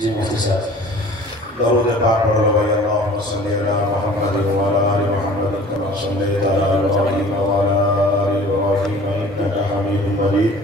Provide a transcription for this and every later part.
جی مفتی صاحب درود پاک پڑھ لو بھائی اللہم صلی علی محمد وعلی آل محمد کما صلیت علی ابراہیم وعلی آل ابراہیم انک حمید مجید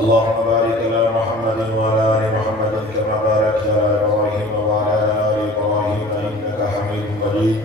اللہم بارک علی محمد وعلی آل محمد کما بارکت علی ابراہیم وعلی آل ابراہیم انک حمید مجید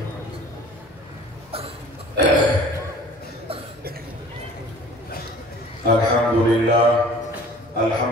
الحمد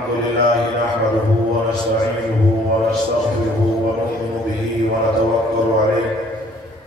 لله نحمده ونستعينه ونستغفره ونؤمن به ونتوكل عليه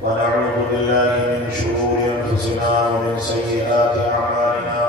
ونعوذ بالله من شرور أنفسنا ومن سيئات أعمالنا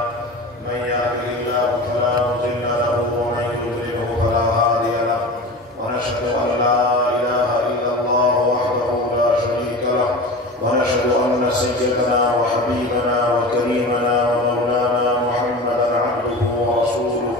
من يهده الله فلا مضل له ومن يضلله فلا هادي له ونشهد أن لا إله إلا الله وحده لا شريك له ونشهد أن سيدنا وحبيبنا وكريمنا ومولانا محمدا عبده ورسوله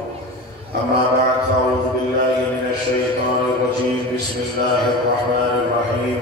أما بعد فأعوذ بالله من الشيطان الرجيم بسم الله الرحمن الرحيم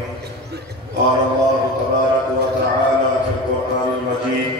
قال الله تبارك وتعالى في القرآن المجيد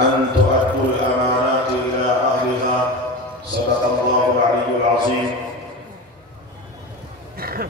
أن تؤدوا الأمانات إلى أهلها صدق الله العلي العظيم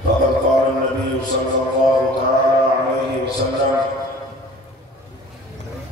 فقد قال النبي صلى الله تعالى عليه وسلم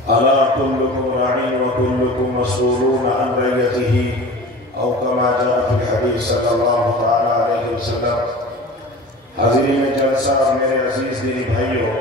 ألا كلكم راع وكلكم مسؤولون عن رعيته أو كما جاء في الحديث صلى الله تعالى عليه وسلم حاضرین جلسہ میرے عزیز دینی بھائیوں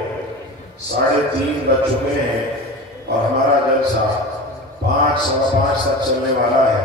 3:30 بج چکے ہیں اور ہمارا جلسہ 5:15 تک چلنے والا ہے۔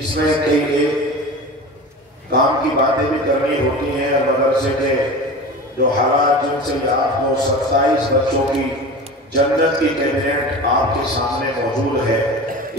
اس میں کئی ایک کام کی باتیں بھی کرنی ہوتی ہیں اور مدرسے کے جو حالات جن سے آپ کو 27 بچوں کی جنت کی کیبنٹ آپ کے سامنے موجود ہے،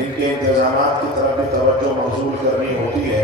ان کے انتظامات کی طرف بھی توجہ مبذول کرنی ہوتی ہے،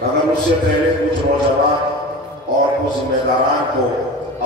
مگر اس سے پہلے کچھ نوجوان اور کچھ ذمہ داران کو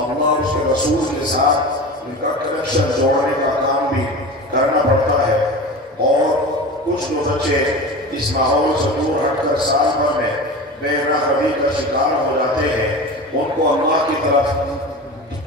اللہ اور اس کے رسول کے ساتھ ان کا کنیکشن جوڑنے کا کام بھی کرنا پڑتا ہے، اور کچھ جو بچے اس ماحول سے دور ہٹ کر سال بھر میں بے راہبی کا شکار ہو جاتے ہیں، ان کو اللہ کی طرف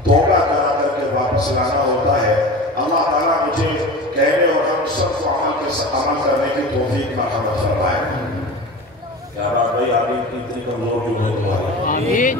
توبہ کرا کر کے واپس لانا ہوتا ہے۔ اللہ تعالیٰ مجھے کہنے اور ہم سب کو عمل کرنے کی توفیق مرحمت فرمائے۔ یا بات بھائی آمین کی اتنی کمزور کیوں ہے تمہاری؟ آمین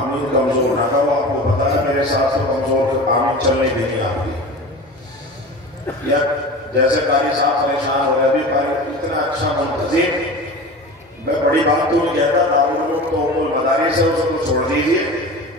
آمین کمزور نہ کرو، آپ کو پتا ہے میرے ساتھ تو کمزور آمین چلنے بھی نہیں آتی۔ یا جیسے قاری صاحب پریشان ہو رہے ابھی اتنا اچھا منتظم، میں بڑی بات تو نہیں کہتا، دارالعلوم تو ام المدارس ہے، اس کو چھوڑ دیجیے،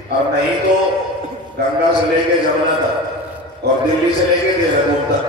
اور نہیں تو گنگا سے لے کے جمنا تک اور دلی سے لے کے دہرادون تک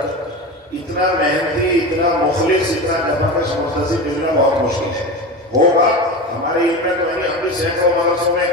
اتنا محنتی، اتنا مخلص، اتنا زبردست منتظم ملنا بہت مشکل ہے۔ ہوگا ہمارے علم میں تو نہیں، ہم بھی سینکڑوں مدرسوں میں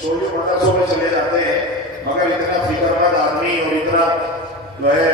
سولو مدرسوں میں چلے جاتے ہیں، مگر اتنا فکر مند آدمی اور اتنا جو ہے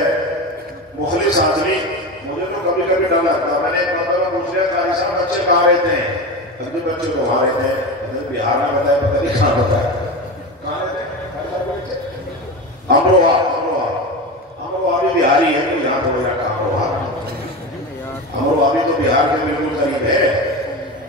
مخلص آدمی مجھے تو کبھی کبھی ڈر لگتا۔ میں نے ایک مرتبہ پوچھ لیا قاری صاحب بچے کہاں رہتے ہیں؟ ابھی بچے تو وہاں رہتے ہیں، بہار میں بتایا، پتہ نہیں کہاں بتایا، کہاں رہتے ہیں؟ امروہہ بھی بہاری ہے، تو یہاں تو میرا کام امروہہ بھی تو بہار کے بالکل قریب ہے۔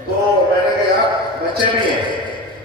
تو میں نے کہا یار بچے بھی ہیں،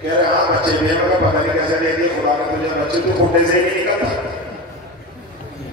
کہہ رہے ہاں بچے بھی ہیں، مگر پتہ نہیں کیسے دے دیے خدا نے تجھے بچے، تو کھوٹے سے ہی نہیں نکلتا۔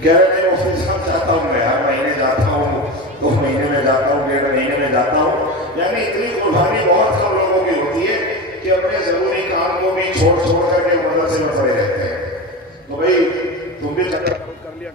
کہہ رہے میں آفس میں جاتا ہوں، میں ہر مہینے جاتا ہوں، 2 مہینے میں جاتا ہوں، 1.5 مہینے میں جاتا ہوں، یعنی اتنی قربانی بہت کم لوگوں کی ہوتی ہے کہ اپنے ضروری کام کو بھی چھوڑ کر کے مدرسے میں پڑے رہتے ہیں۔ تو بھائی تم بھی چکر کر لیا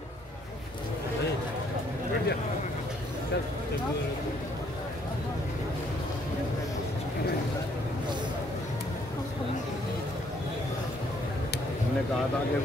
ہم نے کہا تھا کہ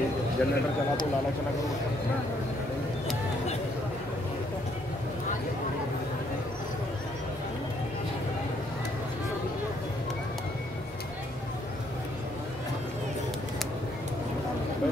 یہ جنریٹر چلا تو لالا چلا کرو۔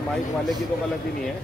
مائک والے کی تو غلطی نہیں ہے،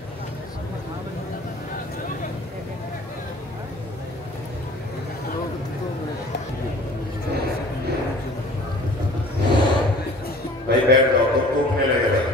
بھائی بیٹھ جاؤ، تو ٹوٹنے لگے بھائی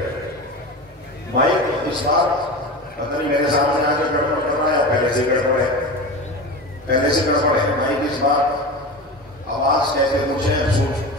مائک اس بار پتہ نہیں میرے سامنے آ کے گڑبڑ کر رہا ہے، پہلے سے گڑبڑ ہے، مائک اس بار آواز کہتے مجھے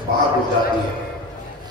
باہر ڈوب جاتی ہے۔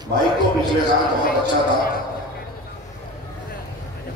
مائک تو پچھلے سال بہت اچھا تھا،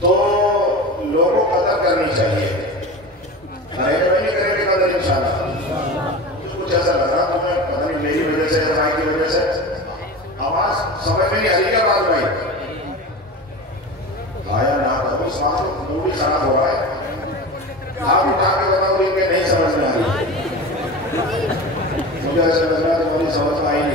تو لوگوں قدر کرنی چاہیے، نہیں کریں گے قدر انشاءاللہ۔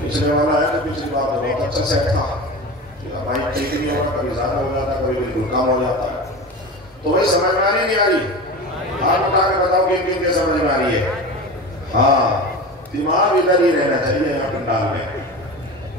پچھلے والا ہے تو پچھلی بات بہت اچھا سیٹ تھا، ہماری ٹھیک نہیں ہوگا، کبھی زیادہ ہو جاتا ہے، کبھی بالکل کم ہو جاتا ہے. تو بھائی سمجھ میں نہیں آ رہی؟ ہاتھ اٹھا کے بتاؤ کن کن کے سمجھ میں آ رہی ہے؟ ہاں، دماغ ادھر ہی رہنا چاہیے یہاں پنڈال میں.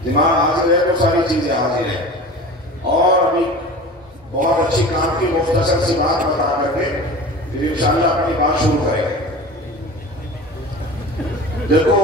دماغ حاضر ہے تو ساری چیزیں حاضر ہیں. اور ابھی بہت اچھی کام کی مختصر سی بات بتا کر کے پھر انشاءاللہ اپنی بات شروع کریں گے. دیکھو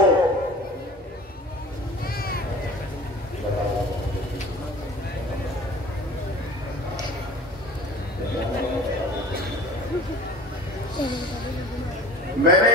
میں نے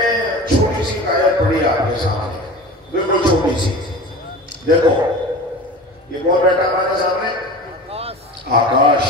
چھوٹی سی آیت پڑھی آپ کے سامنے، بالکل چھوٹی سی. دیکھو یہ کون بیٹھا ہمارے سامنے؟ آکاش.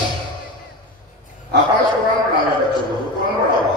آکاش قرآن پڑھا رہا ہے بچوں کو، قرآن پڑھا ہوا،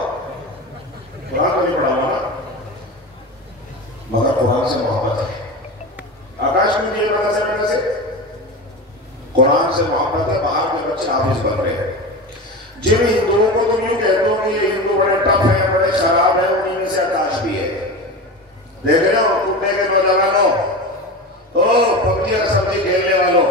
قرآن کو نہیں پڑھا ہوا نا، مگر قرآن سے محبت ہے. آکاش میں یہ پتا سے قرآن سے محبت ہے. باہر کے بچے حافظ بن رہے ہیں. جن ہندوؤں کو تم یوں کہتے ہو کہ یہ ہندو بڑے ٹف ہیں، بڑے شراب ہیں، انہیں میں سے آکاش بھی ہے. دیکھ رہے ہو ٹوٹنے کے نوجوانوں، پبجی اور سبزی کھیلنے والوں،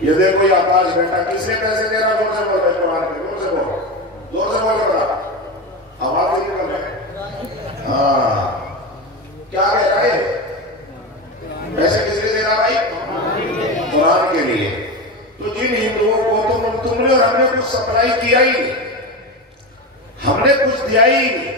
یہ دیکھو یہ آکاش بیٹا. کس نے پیسے دے رہا؟ زور سے بول رہے جوان کے، زور سے بول، زور سے بول رہا، آواز نہیں نکل رہے. ہاں کیا کہہ رہا ہے؟ پیسے کس لیے دے رہا بھائی؟ قرآن کے لیے. تو جن ہندوؤں کو تم نے اور ہم نے کچھ سپلائی کیا ہی نہیں، ہم نے کچھ دیا ہی نہیں.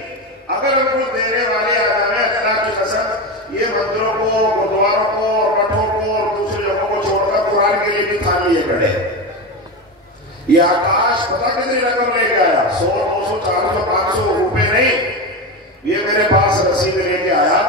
اگر ہم کچھ دینے والے آدم ہیں، اللہ کی قسم یہ مندروں کو، گردواروں کو اور مٹھوں کو اور دوسری جگہوں کو چھوڑ کر قرآن کے لیے بھی تھان لیے کھڑے. یہ آکاش پتہ کتنی رقم لے کے آیا؟ 100 200 400 500 روپے نہیں. یہ میرے پاس رسید لے کے آیا،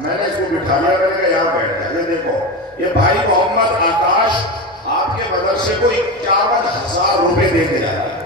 میں نے اس کو بٹھا لیا، میں نے کہا یہاں بیٹھ گیا. یہ دیکھو یہ بھائی محمد آکاش آپ کے مدرسے کو 51,000 روپے دے کے جاتا ہے.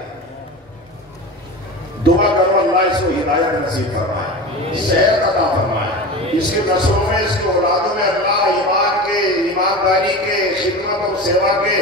دعا کرو اللہ اس کو ہدایت نصیب فرمائے، صحت عطا فرمائے. اس کی نسلوں میں، اس کی اولادوں میں اللہ ایمان کے، ایمانداری کے، خدمت اور سیوا کے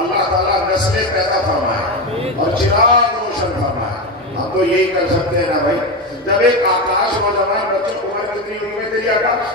اللہ تعالیٰ نسلیں پیدا فرمائے اور چراغ روشن فرمائے. ہم تو یہی کر سکتے ہیں نا بھائی. جب ایک آکاش نوجوان بچوں کو عمر کتنی ہوئی تیری آکاش؟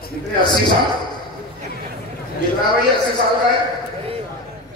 کتنے؟ 80 سال؟ کتنا بھائی 80 سال کا ہے؟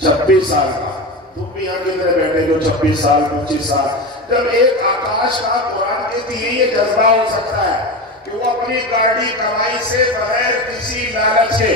26 سال کا. تم بھی یہاں کتنے بیٹھے جو 26 سال 25 سال. جب ایک آکاش کا قرآن کہتی ہے یہ جذبہ ہو سکتا ہے کہ وہ اپنی گاڑی کمائی سے بغیر کسی لالچ کے،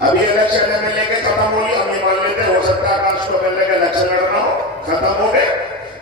ابھی الیکشن میں لے کے ختم ہو گئی، ہم یہ مان لیتے ہو سکتا ہے آکاش کو ملنے کا الیکشن لڑنا ہو، ختم ہو گئے.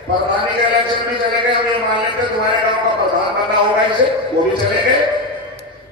پردھانی کا الیکشن بھی چلے گئے، ہم یہ مان لیتے تمہارے گاؤں کا پردھان بننا ہوگا اسے، وہ بھی چلے گئے.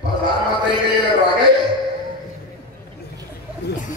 پردھان منتری کے لیے لڑوا گئے.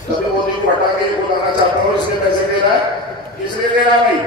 کبھی مودی کو ہٹا کے یہ بلانا چاہتا ہوں اس لیے پیسے دے رہا ہے. کس لیے دے رہا بھائی؟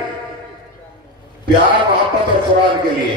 پیار محبت اور قرآن کے لیے.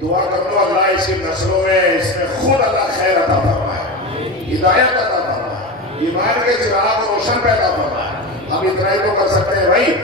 دعا کر دو اللہ اس کی نسلوں میں، اس میں خود اللہ خیر عطا فرمائے، ہدایت عطا فرمائے، ایمان کے چراغ روشن پیدا فرمائے. ہم اتنا ہی تو کر سکتے ہیں بھائی.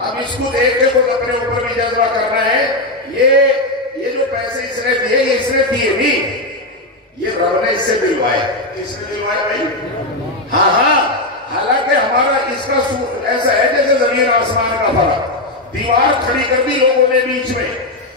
اب اس کو دیکھ کے کچھ اپنے اوپر بھی جذبہ کرنا ہے. یہ جو پیسے اس نے دیے، یہ اس نے دیے نہیں، یہ رب نے اس سے دلوائے. کس نے دلوائے بھائی؟ ہاں ہاں. حالانکہ ہمارا اس کا ایسا ہے جیسے زمین آسمان کا فرق. دیوار کھڑی کر دی لوگوں نے بیچ میں،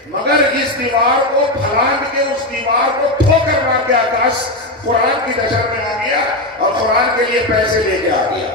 مگر اس دیوار کو پھلانگ کے، اس دیوار کو ٹھوکر مار کے آکاش قرآن کی دشر میں آ گیا اور قرآن کے لیے پیسے لے کے آ گیا.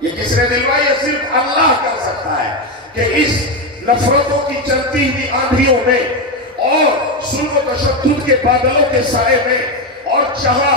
یہ کس نے دلوائی؟ یہ صرف اللہ کر سکتا ہے کہ اس نفرتوں کی چلتی ہوئی آندھیوں میں اور ظلم و تشدد کے بادلوں کے سائے میں، اور جہاں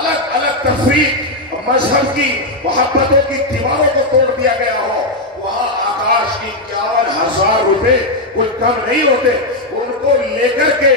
الگ الگ تفریق مذہب کی محبتوں کی دیواروں کو توڑ دیا گیا ہو، وہاں آکاش کی 51,000 روپے کوئی کم نہیں ہوتے. ان کو لے کر کے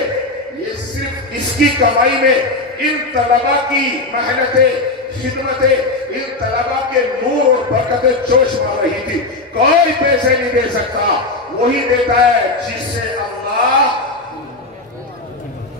یہ صرف اس کی کمائی میں ان طلبہ کی محنتیں، خدمتیں، ان طلبہ کے نور اور برکتیں جوش مار رہی تھی. کوئی پیسے نہیں دے سکتا، وہی دیتا ہے جس سے اللہ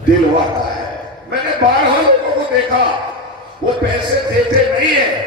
دلواتا ہے. میں نے بارہا لوگوں کو دیکھا وہ پیسے دیتے نہیں ہیں،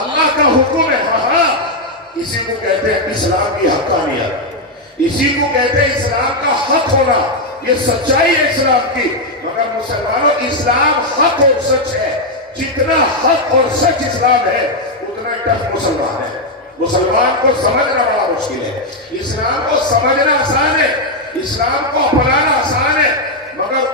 اللہ کا حکم ہے. ہاں اسی کو کہتے ہیں اسلام کی حقانیت، اسی کو کہتے ہیں اسلام کا حق ہونا. یہ سچائی ہے اسلام کی. مگر مسلمانوں اسلام حق اور سچ ہے. جتنا حق اور سچ اسلام ہے اتنا ٹف مسلمان ہے. مسلمان کو سمجھنا بڑا مشکل ہے. اسلام کو سمجھنا آسان ہے، اسلام کو اپنانا آسان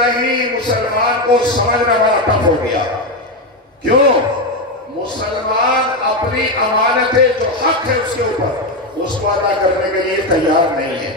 اتنا ہی مسلمان کو سمجھنا بڑا ٹف ہو گیا. کیوں؟ مسلمان اپنی امانتیں جو حق ہے اس کے اوپر اس کو ادا کرنے کے لیے تیار نہیں ہے.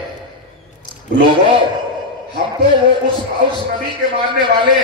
لوگوں ہم تو وہ اس نبی کے ماننے والے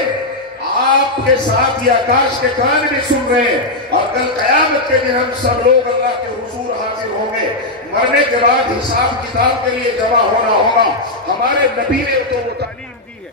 آپ کے ساتھ یہ آکاش کے کان بھی سن رہے ہیں اور کل قیامت کے دن ہم سب لوگ اللہ کے حضور حاضر ہوں گے. مرنے کے بعد حساب کتاب کے لیے جمع ہونا ہوگا. ہمارے نبی نے تو وہ تعلیم دی ہے.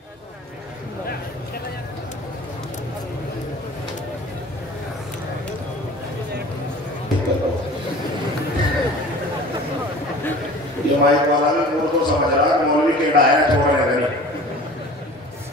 یہ مائک والا بھی وہ تو سمجھ رہا کہ مولوی کے ڈائریکٹ ہو رہے ہیں.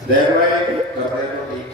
دیکھ رہے ہیں کر رہے تو ٹھیک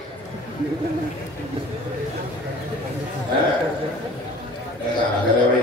ایسا نہ کرے بھائی,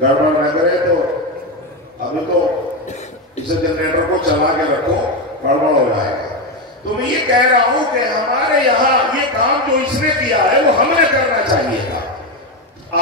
گڑبڑ نہ کرے. تو ابھی تو اسے جنریٹر کو چلا کے رکھو, گڑبڑ ہو جائے گا. تو میں یہ کہہ رہا ہوں کہ ہمارے یہاں یہ کام جو اس نے کیا ہے وہ ہم نے کرنا چاہیے تھا.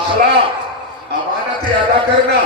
اخلاق, امانتیں ادا کرنا,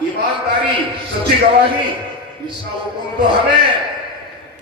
ایمانداری, سچی گواہی, اس کا حکم تو ہمیں.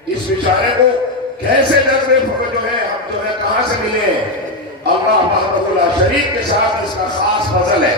اس بیچارے کو کیسے جذبے جو ہے ہم جو ہے کہاں سے ملے ہیں؟ اللہ وحدہ لا شریک کے ساتھ اس کا خاص فضل ہے.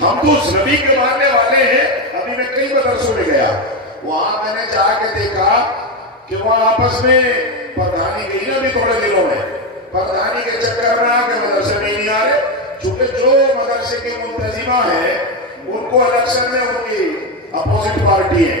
ہم تو اس نبی کے ماننے والے ہیں. ابھی میں کئی مدرسوں میں گیا, وہاں میں نے جا کے دیکھا کہ وہ آپس میں پردھانی گئی نا ابھی تھوڑے دنوں میں, پردھانی کے چکر میں آ کے مدرسے میں نہیں آ رہے. چونکہ جو مدرسے کے منتظمہ ہیں ان کو الیکشن میں ان کی اپوزٹ پارٹی ہے.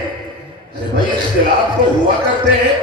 ارے بھائی اختلاف تو ہوا کرتے ہیں,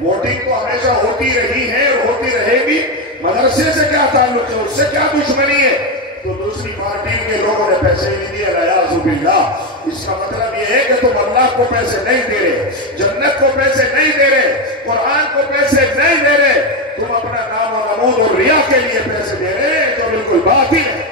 ووٹنگ تو ہمیشہ ہوتی رہی ہے اور ہوتی رہے گی. مدرسے سے کیا تعلق ہے, اس سے کیا دشمنی ہے؟ تو دوسری پارٹی کے لوگوں نے پیسے نہیں دیے, نعوذ باللہ. اس کا مطلب یہ ہے کہ تم اللہ کو پیسے نہیں دے رہے, جنت کو پیسے نہیں دے رہے, قرآن کو پیسے نہیں دے رہے, تم اپنا نام و نمود اور ریا کے لیے پیسے دے رہے ہیں جو بالکل باطل ہے.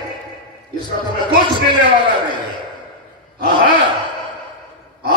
اس کا تمہیں کچھ ملنے والا نہیں ہے. ہاں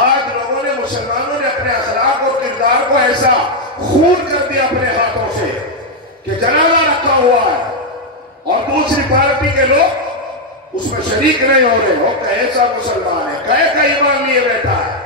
آج لوگوں نے, مسلمانوں نے اپنے اخلاق اور کردار کو ایسا خون کر دیا اپنے ہاتھوں سے کہ جنازہ رکھا ہوا ہے اور دوسری پارٹی کے لوگ اس میں شریک نہیں ہو رہے. ہو کہ ایسا مسلمان ہے, کہے کا ایمان لیے بیٹھا ہے,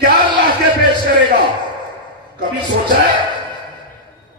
کیا اللہ کے پیش کرے گا؟ کبھی سوچا ہے,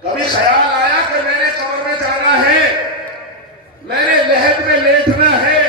کبھی خیال آیا کہ میں نے قبر میں جانا ہے, میں نے لحد میں لیٹنا ہے,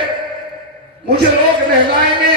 مجھے لوگ نہلائیں گے,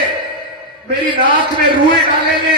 میری ناک میں روئے ڈالیں گے,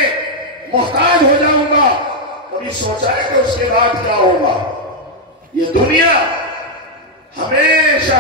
محتاج ہو جاؤں گا. کبھی سوچا ہے کہ اس کے بعد کیا ہوگا؟ یہ دنیا ہمیشہ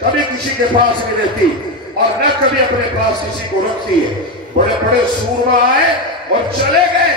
کبھی کسی کے پاس نہیں رہتی اور نہ کبھی اپنے پاس کسی کو رکھتی ہے. بڑے بڑے سورما آئے اور چلے گئے.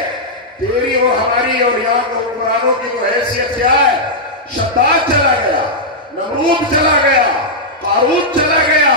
تیری اور ہماری اور یہاں کے حکمرانوں کی جو حیثیت کیا ہے؟ شداد چلا گیا, نمرود چلا گیا, قارون چلا گیا.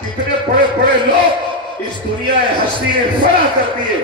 کتنے بڑے بڑے لوگ اس دنیا ہستی نے فنا کر دیے,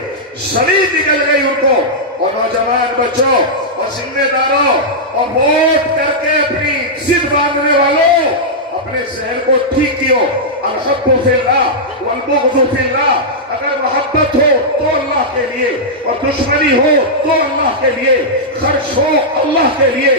زمین نکل گئی ان کو. اور نوجوان بچوں اور ذمہ داروں اور ووٹ کر کے اپنی ضد باندھنے والوں, اپنے ذہن کو ٹھیک کیو. الحب فی اللہ والبغض فی اللہ. اگر محبت ہو تو اللہ کے لیے اور دشمنی ہو تو اللہ کے لیے, خرچ ہو اللہ کے لیے.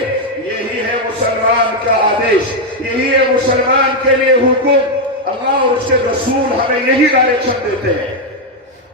یہی ہے مسلمان کا آدیش, یہی ہے مسلمان کے لیے حکم. اللہ اور اس کے رسول ہمیں یہی ڈائریکشن دیتے ہیں.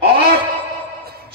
اور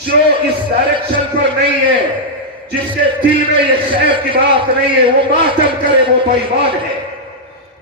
جو اس ڈائریکشن پر نہیں ہے, جس کے دل میں یہ خیر کی بات نہیں ہے, وہ ماتم کرے, وہ بے ایمان ہے.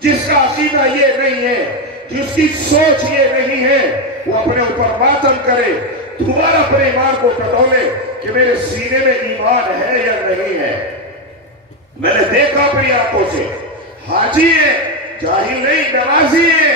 جس کا عقیدہ یہ نہیں ہے, جس کی سوچ یہ نہیں ہے, وہ اپنے اوپر ماتم کرے, دوبارہ اپنے ایمان کو ٹٹولے کہ میرے سینے میں ایمان ہے یا نہیں ہے. میں نے دیکھا اپنی آنکھوں سے, حاجی ہے, جاہل نہیں, نمازی ہے,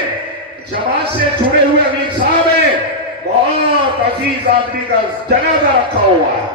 جماعت سے جڑے ہوئے امیر صاحب ہیں, بہت عزیز آدمی کا جنازہ رکھا ہوا ہے,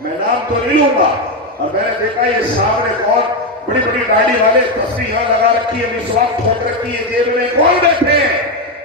میں نام تو نہیں لوں گا. اور میں نے دیکھا یہ سامنے کون بڑی بڑی داڑھی والے تسبیح لگا رکھی ہے, مسواک ٹھوک رکھی ہے, جیب میں کون بیٹھے ہیں؟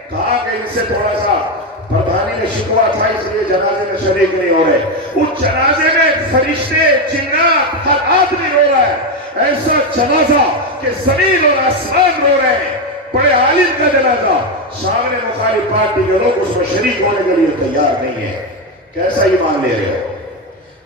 کہا کہ ان سے تھوڑا سا پردھانی میں شکوہ تھا, اس لیے جنازے میں شریک نہیں ہو رہے. اس جنازے میں فرشتے, جنات, ہر آدمی رو رہا ہے. ایسا جنازہ کہ زمین اور آسمان رو رہے ہیں. بڑے عالم کا جنازہ, سامنے مخالف پارٹی کے لوگ اس میں شریک ہونے کے لیے تیار نہیں ہے. کیسا ایمان لے رہے ہو؟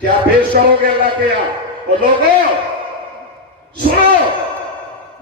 کیا پیش کرو گے اللہ کے یہاں؟ اور لوگوں سنو,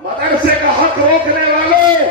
مدرسے کا حق روکنے والوں,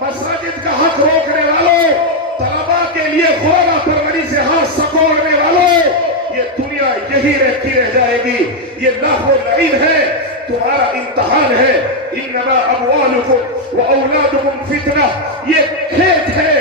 مساجد کا حق روکنے والوں, طلباء کے لیے خدا پروری سے ہاتھ سکوڑنے والوں, یہ دنیا یہی یہی رہتی رہ جائے گی. یہ لہو و لعب ہے، تمہارا امتحان ہے. انما اموالکم و اولادکم فتنہ، یہ کھیت ہے.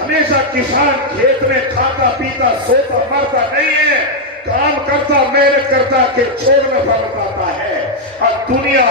ہمیشہ کسان کھیت میں کھاتا پیتا سوتا مرتا نہیں ہے، کام کرتا محنت کرتا کہ چھوڑنا پڑتا ہے. اور دنیا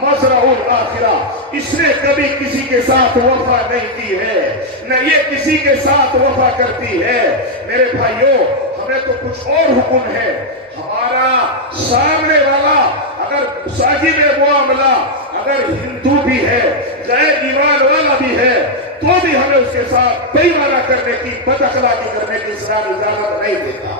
مزرع الآخرہ، اس نے کبھی کسی کے ساتھ وفا نہیں کی ہے، نہ یہ کسی کے ساتھ وفا کرتی ہے. میرے بھائیوں، ہمیں تو کچھ اور حکم ہے. ہمارا سامنے والا اگر صاحب معاملہ اگر ہندو بھی ہے، غیر ایمان والا بھی ہے، تو بھی ہمیں اس کے ساتھ بے ایمانی کرنے کی، بد اخلاقی کرنے کی اسلام اجازت نہیں دیتا.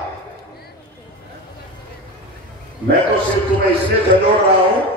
میں تو صرف تمہیں اس لیے جھنجھوڑ رہا ہوں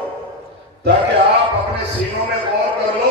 تاکہ آپ اپنے سینوں میں غور کر لو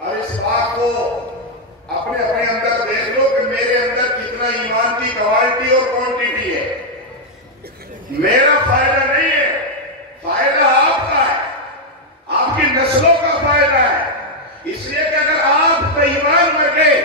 اور اس بات کو اپنے اندر دیکھ لو کہ میرے اندر کتنا ایمان کی کوالٹی اور کوانٹیٹی ہے. میرا فائدہ نہیں ہے، فائدہ آپ کا ہے، آپ کی نسلوں کا فائدہ ہے. اس لیے کہ اگر آپ بے ایمان مر گئے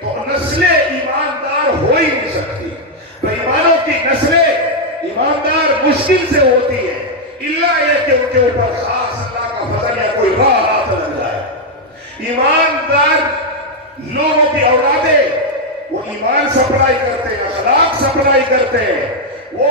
تو نسلیں ایماندار ہو ہی نہیں سکتی. بے ایمانوں کی نسلیں ایماندار مشکل سے ہوتی ہے، اللہ یہ کہ ان کے اوپر خاص اللہ کا فضل یا کوئی راہ ہاتھ لگ جائے. ایماندار لوگوں کی اولادیں وہ ایمان سپلائی کرتے ہیں، اخلاق سپلائی کرتے ہیں، وہ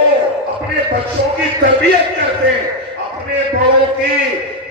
اپنے بچوں کی تربیت کرتے ہیں، اپنے بڑوں کی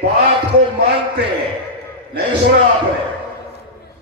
بات کو مانتے ہیں. نہیں سنا آپ نے؟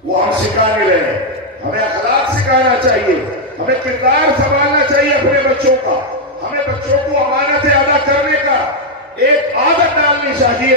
وہ ہم سکھا نہیں رہے. ہمیں اخلاق سکھانا چاہیے، ہمیں کردار سنبھالنا چاہیے اپنے بچوں کا. ہمیں بچوں کو امانتیں ادا کرنے کا ایک عادت ڈالنی چاہیے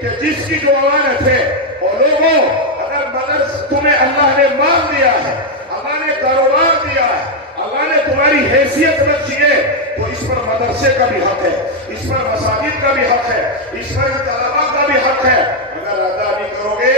کہ جس کی جو امانت ہے. اور لوگوں، اگر مدرسہ تمہیں اللہ نے مال دیا ہے، اللہ نے کاروبار دیا ہے، اللہ نے تمہاری حیثیت بخشی ہے، تو اس پر مدرسے کا بھی حق ہے، اس پر مساجد کا بھی حق ہے، اس پر طلباء کا بھی حق ہے. اگر ادا نہیں کرو گے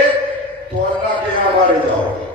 تو اللہ کے یہاں مارے جاؤ گے.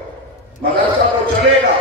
مدرسہ تو چلے گا،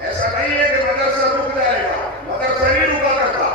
ایسا نہیں ہے کہ مدرسہ رک جائے گا. مدرسہ نہیں رکا کرتا،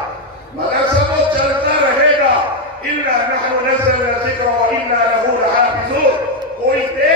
مدرسہ تو چلتا رہے گا. اِنَّا نَحْنُ نَزَّلْنَا الذِّكْرَ وَإِنَّا لَهُ لَحَافِظُونَ. کوئی دے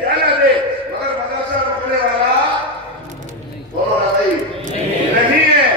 یا نہ دے مگر مدرسہ رکنے والا بولو نہ بھائی نہیں ہے.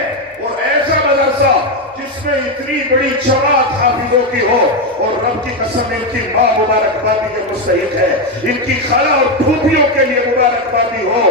اور ایسا مدرسہ جس میں اتنی بڑی جماعت حافظوں کی ہو، اور رب کی قسم ان کی ماں مبارکبادی کے مستحق ہے، ان کی خالہ اور پھوپھیوں کے لیے مبارکبادی ہو.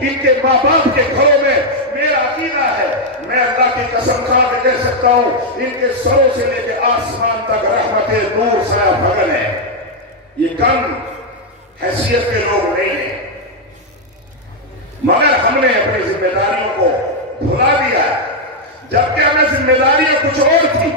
ان کے ماں باپ کے گھروں میں میرا عقیدہ ہے، میں اللہ کی قسم کھا کے کہہ سکتا ہوں، ان کے سروں سے لے کے آسمان تک رحمت نور سایہ بھگن ہے. یہ کم حیثیت کے لوگ نہیں ہیں، مگر ہم نے اپنی ذمہ داریوں کو بھلا دیا ہے، جبکہ ہمیں ذمہ داریاں کچھ اور تھی.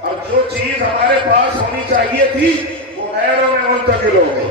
اور جو چیز ہمارے پاس ہونی چاہیے تھی وہ غیروں میں منتقل ہو گئی.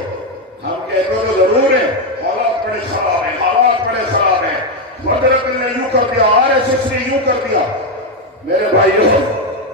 ہم کہتے تو ضرور ہیں حالات بڑے خراب ہیں، حالات بڑے خراب ہیں، مدرک نے یوں کر دیا، RSS نے یوں کر دیا. میرے بھائیوں،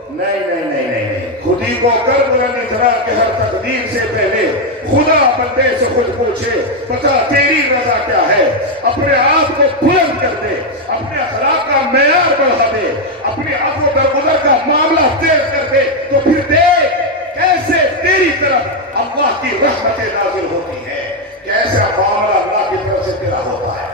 نہیں نہیں نہیں نہیں، خود ہی کو کر بلند اتنا کہ ہر تقدیر سے پہلے خدا بندے سے خود پوچھے بتا تیری رضا کیا ہے. اپنے آپ کو بلند کر دے، اپنے اخلاق کا معیار بڑھا دے، اپنے عفو درگزر کا معاملہ تیز کر دے، تو پھر دیکھ کیسے تیری طرف اللہ کی رحمت نازل ہوتی ہے، کیسا معاملہ اللہ کی طرف سے تیرا ہوتا ہے.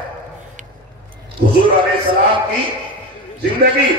حضور علیہ السلام کی زندگی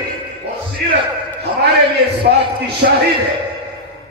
اور سیرت ہمارے لیے اس بات کی شاہد ہے.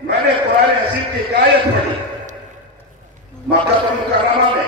میں نے قرآن عظیم کی ایک آیت پڑھی، مکہ المکرمہ میں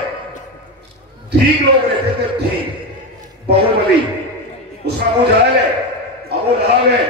ٹھیک لوگ رہتے تھے، ٹھیک باہوبلی، اس میں ابو جہل ہے، ابو لہب ہے،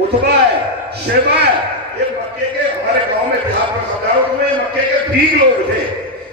عتبہ ہے، شیبہ ہے. یہ مکے کے ہمارے گاؤں میں بہار میں سمجھاؤ میں مکے کے ٹھیک لوگ تھے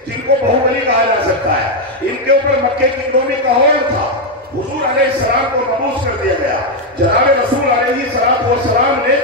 جن کو باہوبلی کہا جا سکتا ہے. ان کے اوپر مکے کی قومی کا ہول تھا. حضور علیہ السلام کو مبعوث کر دیا گیا. جناب رسول علیہ السلام نے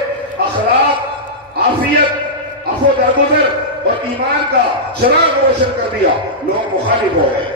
اخلاق، عافیت، عفو درگزر اور ایمان کا چراغ روشن کر دیا. لوگ مخالف ہو گئے،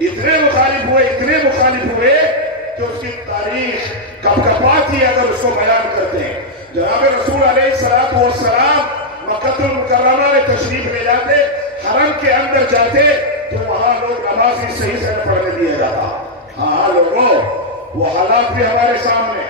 اتنے مخالف ہوئے کہ اس کی تاریخ کب کپاتی اگر اس کو بیان کرتے ہیں. جناب رسول علیہ السلام مکہ المکرمہ میں تشریف لے جاتے، حرم کے اندر جاتے تو وہاں لوگ نماز ہی صحیح سے پڑھنے دیا جاتا. ہاں لوگوں، وہ حالات بھی ہمارے سامنے،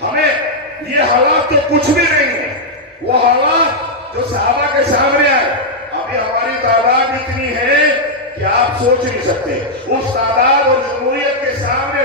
ہمیں یہ حالات تو کچھ بھی نہیں ہے. وہ حالات جو صحابہ کے سامنے آئے، ابھی ہماری تعداد اتنی ہے کہ آپ سوچ نہیں سکتے. اس تعداد اور جمہوریت کے سامنے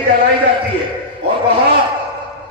یہودی کہلائی جاتی ہے، اور وہاں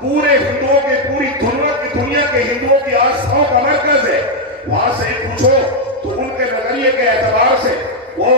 پورے ہندوؤں کے پوری دنیا کے ہندوؤں کی آستھاؤں کا مرکز ہے۔ وہاں سے پوچھو تو ان کے نظریے کے اعتبار سے وہ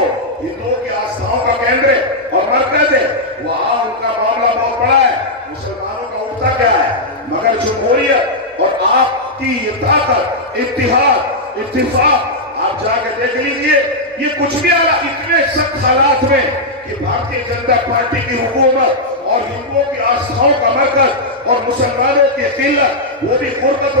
ہندوؤں کی آستھاؤں کا کیندر اور مرکز ہے۔ وہاں ان کا معاملہ بہت بڑا ہے، مسلمانوں کا اٹھتا کیا ہے، مگر جمہوریت اور آپ کی یہ طاقت، اتحاد، اتفاق، آپ جا کے دیکھ لیجئے یہ کچھ بھی اتنے سخت حالات میں کہ بھارتیہ جنتا پارٹی کی حکومت اور ہندوؤں کی آستھاؤں کا مرکز اور مسلمانوں کی قلت، وہ بھی غربت و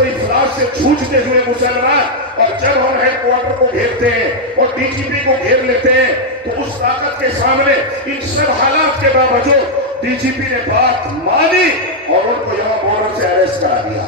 افلاس سے جھوجتے ہوئے مسلمان، اور جب ہم ہیڈ کوارٹر کو گھیرتے ہیں اور ڈی جی پی کو گھیر لیتے ہیں تو اس طاقت کے سامنے ان سب حالات کے باوجود ڈی جی پی نے بات مانی اور ان کو یہاں بارڈر سے اریسٹ کرا دیا۔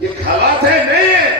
یہ حالات ہے نہیں ہے،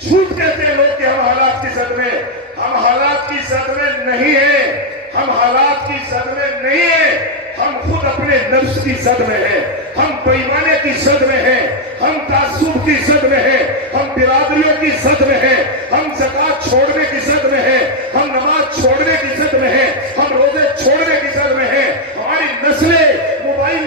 جھوٹ کہتے ہیں لوگ کہ ہم حالات کی زد میں، ہم حالات کی زد میں نہیں ہیں، ہم حالات کی زد میں نہیں ہیں، ہم خود اپنے نفس کی زد میں ہیں، ہم بےایمانی کی زد میں ہیں، ہم تعصب کی زد میں ہیں، ہم برادریوں کی زد میں ہیں، ہم زکوٰۃ چھوڑنے کی زد میں ہیں، ہم نماز چھوڑنے کی زد میں ہیں، ہم روزے چھوڑنے کی زد میں ہیں، ہماری نسلیں موبائل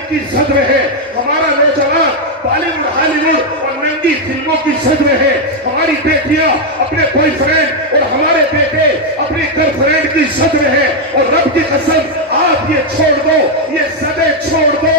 کی زد میں ہیں، ہمارا نوجوان بالی ووڈ، ہالی ووڈ اور ننگی فلموں کی زد میں ہیں، ہماری بیٹیاں اپنے بوائے فرینڈ اور ہمارے بیٹے اپنی گرل فرینڈ کی زد میں ہیں، اور رب کی قسم آپ یہ چھوڑ دو، یہ زدیں چھوڑ دو،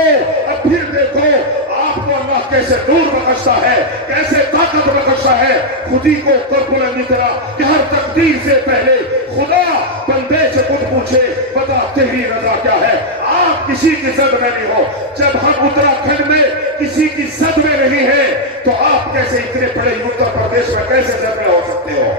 اب پھر دیکھو آپ کو اللہ کیسے نور بخشتا ہے، کیسے طاقت بخشتا ہے۔ خودی کو بلندی طرح کہ ہر تقدیر سے پہلے خدا بندے سے خود پوچھے بتا تیری رضا کیا ہے۔ آپ کسی کی زد میں نہیں ہو، جب ہم اتراکھنڈ میں کسی کی زد میں نہیں ہیں تو آپ کیسے اتنے بڑے اتر پردیش میں کیسے زد میں ہو سکتے ہو؟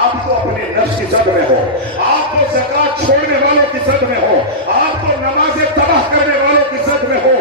آپ تو اپنے نفس کی زد میں ہو، آپ تو زکوٰۃ چھوڑنے والوں کی زد میں ہو، آپ تو نمازیں تباہ کرنے والوں کی زد میں ہو،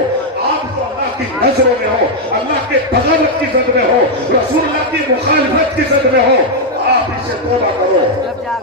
آپ تو اللہ کی نظروں میں ہو، اللہ کے بغاوت کی زد میں ہو، رسول اللہ کی مخالفت کی زد میں ہو۔ آپ اسے توبہ کرو،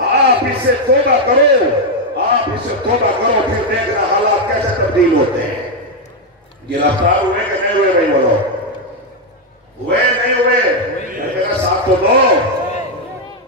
آپ اسے توبہ کرو، آپ اسے توبہ کرو، پھر دیکھنا حالات کیسے تبدیل ہوتے ہیں۔ گرفتار ہوئے کہ نہیں ہوئے بھائی بولو؟ ہوئے نہیں ہوئے؟ میرا ساتھ تو دو۔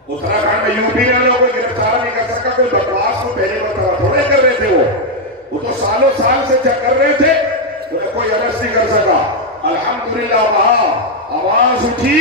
اتراکھنڈ میں یو پی نے لوگوں کو گرفتار نہیں کر سکا، کوئی بکواس کو پہلی مرتبہ تھوڑے کر رہے تھے، وہ تو سالوں سال سے چیک کر رہے تھے، انہیں کوئی اریسٹ نہیں کر سکا۔ الحمدللہ وہاں آواز اٹھی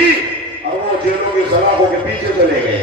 اور وہ جیلوں کے سلاخوں کے پیچھے چلے گئے۔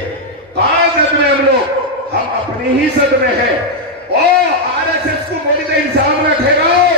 کہاں زد میں ہم لوگ؟ ہم اپنی ہی زد میں ہیں۔ اور آر ایس ایس کو مودی نے الزام نہ ٹھہراؤ،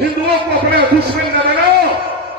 ہندوؤں کو اپنا دشمن نہ بناؤ،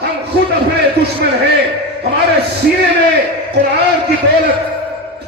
ہم خود اپنے دشمن ہیں۔ ہمارے سینے میں قرآن کی دولت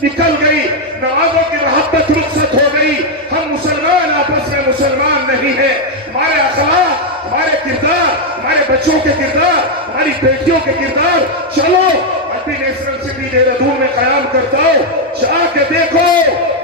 نکل گئی، نمازوں کی محبت رخصت ہو گئی، ہم مسلمان آپس میں مسلمان نہیں ہیں۔ ہمارے اخلاق، ہمارے کردار، ہمارے بچوں کے کردار، ہماری بیٹیوں کے کردار، چلو ملٹی نیشنل سٹی دہرادون میں قیام کرتا ہوں، جا کے دیکھو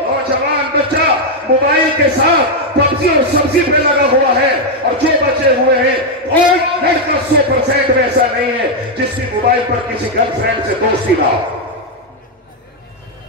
نوجوان بچہ موبائل کے ساتھ پبجی اور سبزی پہ لگا ہوا ہے، اور جو بچے ہوئے ہیں کوئی لڑکا 100% میں ایسا نہیں ہے جس کی موبائل پر کسی گرل فرینڈ سے دوستی نہ ہو،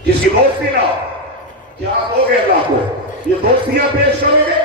جس کی دوستی نہ ہو۔ کیا دو گے اللہ کو؟ یہ دوستیاں پیش کرو گے؟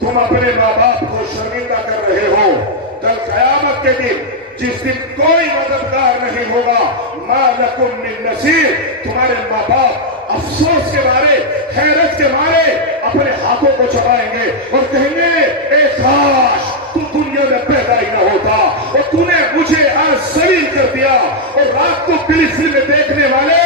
تم اپنے ماں باپ کو شرمندہ کر رہے ہو۔ کل قیامت کے دن جس دن کوئی مددگار نہیں ہوگا، ما لکم من نصیر، تمہارے ماں باپ افسوس کے مارے، حیرت کے مارے اپنے ہاتھوں کو چبائیں گے اور کہیں گے اے کاش تو دنیا میں پیدا ہی نہ ہوتا، اور تو نے مجھے آج ذلیل کر دیا۔ اور رات کو پولیس فلمیں دیکھنے والے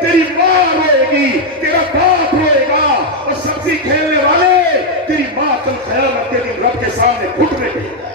تیری ماں روئے گی، تیرا باپ روئے گا، اور سبزی کھیلنے والے تیری ماں کل قیامت کے دن رب کے سامنے گھٹنے پہ ہے،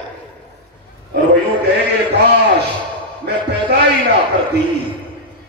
اور وہ یوں کہیں گے کاش میں پیدا ہی نہ کرتی،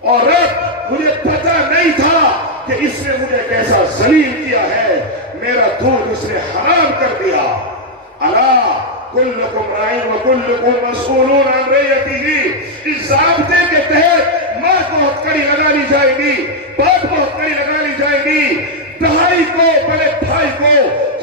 اور رب مجھے پتہ نہیں تھا کہ اس نے مجھے کیسا ذلیل کیا ہے، میرا دودھ اس نے حرام کر دیا۔ الا کلکم راعٍ وکلکم مسئولون عن رعیتہ، اس ضابطے کے تحت ماں کو ہتھکڑی لگا لی جائے گی، باپ کو ہتھکڑی لگا لی جائے گی، بھائی کو، بڑے بھائی کو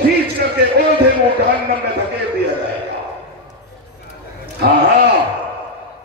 کھینچ کر کے اوندھے منہ جہنم میں دھکیل دیا جائے گا۔ ہاں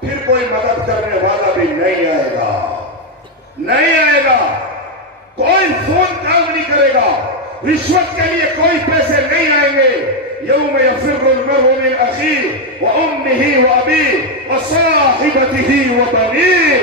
پھر کوئی مدد کرنے والا بھی نہیں آئے گا، نہیں آئے گا، کوئی فون کال نہیں کرے گا، رشوت کے لیے کوئی پیسے نہیں آئیں گے۔ یوم یفر المرء من اخیہ وامہ وابیہ وصاحبتہ وبنیہ۔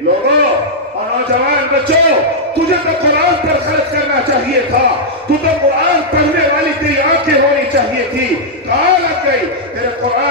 لوگوں اور نوجوان بچوں، تجھے تو قرآن پر خرچ کرنا چاہیے تھا، تو قرآن پڑھنے والی تیری آنکھیں ہونی چاہیے تھی،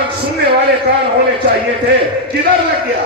مسلمان سننے والے کان ہونے چاہیے تھے، کدھر لگ گیا؟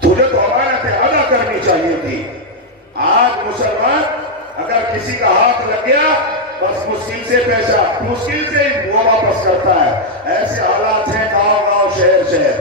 تجھے تو امانت ادا کرنی چاہیے تھی۔ آج مسلمان اگر کسی کا ہاتھ لگ گیا بس مشکل سے پیسہ، مشکل سے وہ واپس کرتا ہے۔ ایسے حالات ہیں گاؤں گاؤں، شہر شہر۔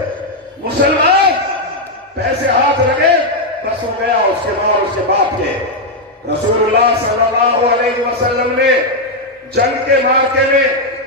مسلمان پیسے ہاتھ لگے بس ہو گیا اس کے ماں اور اس کے باپ کے۔ رسول اللہ صلی اللہ علیہ وسلم نے جنگ کے مارکے میں،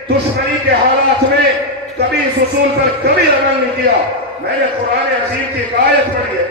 دشمنی کے حالات میں کبھی اس اصول پر کبھی عمل نہیں کیا۔ میں نے قرآن عظیم کی ایک آیت پڑھی ہے،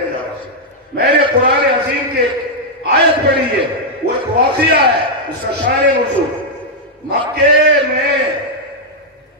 میں نے قرآن عظیم کی ایک آیت پڑھی ہے، وہ ایک واقعہ ہے، اس کا شان نزول۔ مکے میں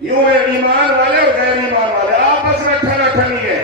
یوں ہے، ایمان والے اور غیر ایمان والے آپس میں ٹھنا ٹھنی ہے۔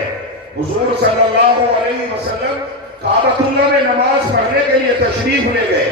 حضور صلی اللہ علیہ وسلم کعبۃ اللہ میں نماز پڑھنے کے لیے تشریف لے گئے۔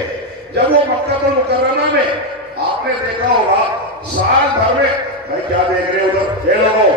جب وہ مکہ المکرمہ میں، آپ نے دیکھا ہوگا سال بھر میں، بھائی کیا دیکھ رہے ہو ادھر، اے لوگوں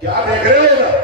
کیا دیکھ رہے ہو ادھر؟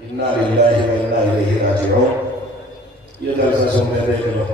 انا للہ و انا الیہ راجعون، یہ درس سن کے دیکھ لو،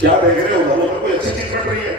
کیا دیکھ رہے ہو ادھر؟ کوئی اچھی چیز پڑھ رہی ہے؟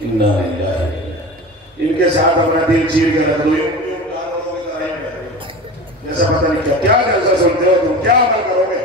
انا للہ، ان کے ساتھ اپنا دل چیر کے رکھ دو، جیسا پتہ نہیں کیا جلسہ سنتے ہو تم، کیا عمل کرو گے؟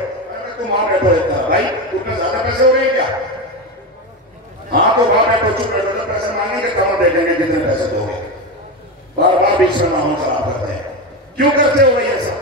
تم وہاں بیٹھو رہتا ہے بھائی، تم نے زیادہ پیسے ہو رہے ہیں کیا؟ ہاں تو وہاں بیٹھو، چپ بیٹھو، تو پیسے مانگیں گے تب دیکھیں گے کتنے پیسے دو گے۔ بار بار بیچ میں ماحول خراب کرتے ہیں، کیوں کرتے ہو بھائی ایسا؟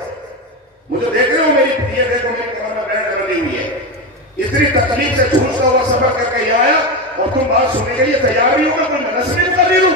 مجھے دیکھ رہے ہو میری، یہ دیکھو میری کمر میں بیٹھ بنی ہوئی ہے، اتنی تکلیف سے جھوجتا ہوا سفر کر کے یہ آیا اور تم بات سننے کے لیے تیار نہیں ہوگا؟ کوئی نسلی مقرر ہوں،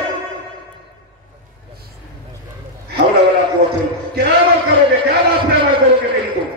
حول ولا قوت، کیا عمل کرو گے؟ کیا بات پہ عمل کرو گے میری تم،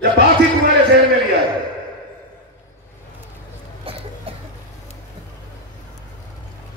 جب بات ہی تمہارے ذہن میں نہیں آئے؟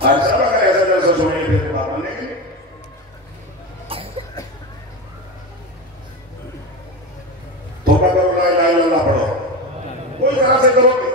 آج سب اگر ایسا جیسا سوئیں پھر بات بننے گی، توبہ کرو، لا الہ الا اللہ پڑھو، کوئی طرح سے کرو گے،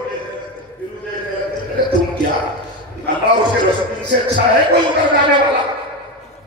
تم کیا اللہ اس کے رسول سے اچھا ہے کوئی اتر جانے والا؟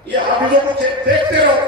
یہ حافظوں کو دیکھتے رہو،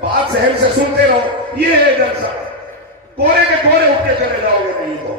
بات ذہن سے سنتے رہو، یہ ہے جلسہ، کورے کے کورے اٹھ کے چلے جاؤ گے نہیں تو۔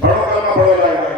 بڑھو کلمہ پڑھو، لا الہ الا اللہ۔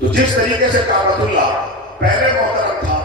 تو جس طریقے سے کعبۃ اللہ پہلے محترم تھا،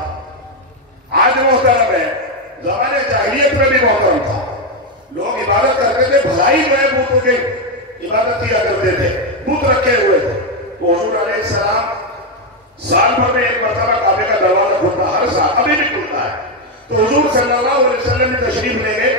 آج محترم ہے، زمانے جاہلیت میں بھی محترم تھا، لوگ عبادت کرتے تھے، بھلائی جو ہے بتوں کی عبادت کیا کرتے تھے، بت رکھے ہوئے تھے۔ تو حضور علیہ السلام سال بھر میں ایک مرتبہ کعبے کا دروازہ کھلتا، ہر سال، ابھی بھی کھلتا ہے۔ تو حضور صلی اللہ علیہ وسلم نے تشریف لے گئے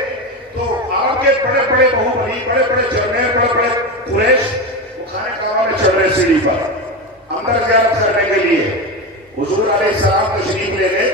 تو آپ کے بڑے بڑے بہو بھائی، بڑے بڑے جرنیل، بڑے بڑے قریش، وہ خانہ کعبہ میں چل رہے سیڑھی پر اندر زیارت کرنے کے لیے۔ حضور علیہ السلام تشریف لے گئے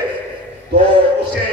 تو اس کے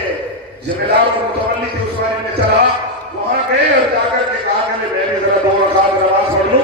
ذمہ دار اور متولی تھے، اس بارے میں چلا، وہاں گئے اور جا کر کے کہا کہ میں بھی ذرا 2 رکعت نماز پڑھ لوں۔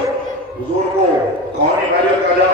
حضور کو کہانی مالیوں کا جا،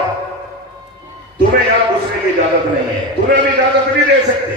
تمہیں یہاں گھسنے کی اجازت نہیں ہے، تمہیں بھی اجازت نہیں دے سکتے۔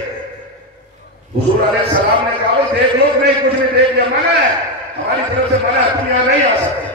حضور علیہ السلام نے کہا دیکھ لو، نہیں کچھ نہیں دیکھ لیا، منع ہے، ہماری طرف سے منع ہے، تم یہاں نہیں آ سکتے۔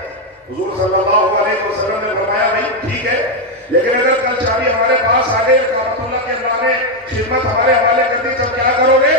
حضور صلی اللہ علیہ وسلم نے فرمایا بھائی ٹھیک ہے، لیکن اگر کل چابی ہمارے پاس آ گئی، کعبۃ اللہ کے اللہ نے خدمت ہمارے حوالے کر دی، تب کیا کرو گے؟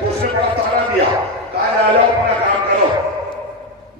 تو اس نے بڑا طعنہ دیا، کہا جا لو اپنا کام کرو،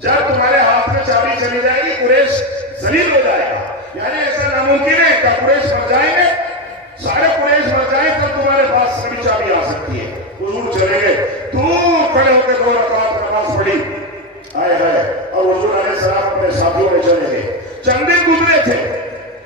جب تمہارے ہاتھ میں چابی چلی جائے گی قریش ذلیل ہو جائے گا۔ یعنی ایسا ناممکن ہے کہ قریش مر جائیں گے، سارے قریش مر جائیں تب تمہارے پاس سے بھی چابی آ سکتی ہے۔ حضور چلے گئے، تو کھڑے ہو کے 2 رکعت نماز پڑھی، آئے گئے، اور حضور علیہ السلام اپنے ساتھیوں میں چلے گئے۔ چند دن گزرے تھے،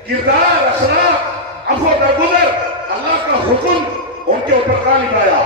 کردار، اخلاق، عفو درگزر، اللہ کا حکم ان کے اوپر غالب آیا۔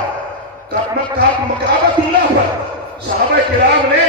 کعبۃ اللہ پر صحابہ کرام نے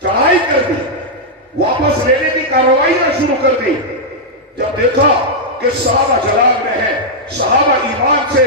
چڑھائی کر دی، واپس لینے کی کارروائیاں شروع کر دی۔ جب دیکھا کہ صحابہ جلال میں ہیں، صحابہ ایمان سے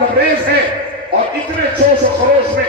لبریز ہیں اور اتنے جوش و خروش میں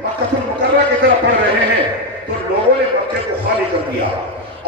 مکہ المکرمہ کی طرف بڑھ رہے ہیں، تو لوگوں نے مکے کو خالی کر دیا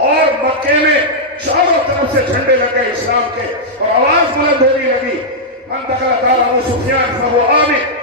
اور مکے میں چاروں طرف سے جھنڈے لگے اسلام کے، اور آواز بلند ہونے لگی، من دخل دار ابو سفیان فہو آمن۔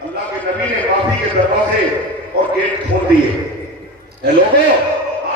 اللہ کے نبی نے معافی کے دروازے اور گیٹ کھول دیے۔ اے لوگوں،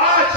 آج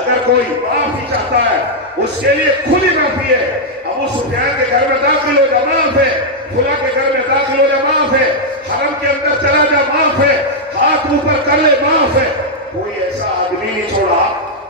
اگر کوئی معافی چاہتا ہے اس کے لیے کھلی معافی ہے، ابو سفیان کے گھر میں داخل ہو جا، معاف ہے، فلاں کے گھر میں داخل ہو جا معاف ہے، حرم کے اندر چلا جا معاف ہے، ہاتھ اوپر کر لے معاف ہے. کوئی ایسا آدمی نہیں چھوڑا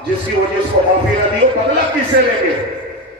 جس کی وجہ سے معافی نہ دی ہو. بدلہ کس سے لیں گے؟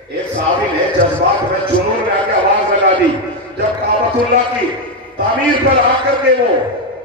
ایک صحابی نے جذبات میں جنون میں آ کے آواز لگا دی جب کعبۃ اللہ کی تعمیر پر آ کر کے وہ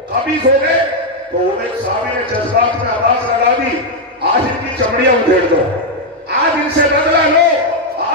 قابض ہو گئے تو ایک صحابی نے جذبات میں آواز لگا دی آج ان کی چمڑیاں ادھیڑ دو، آج ان سے بدلہ لو.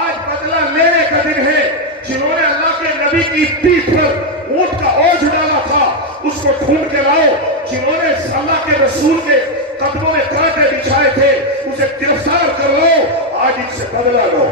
آج بدلہ لینے کا دن ہے. جنہوں نے اللہ کے نبی کی پیٹھ پر اونٹ کا اوجھ ڈالا تھا اس کو ڈھونڈ کے لاؤ. جنہوں نے اللہ کے رسول کے قدموں میں کانٹے بچھائے تھے اسے گرفتار کر لو. آج ان سے بدلہ لو.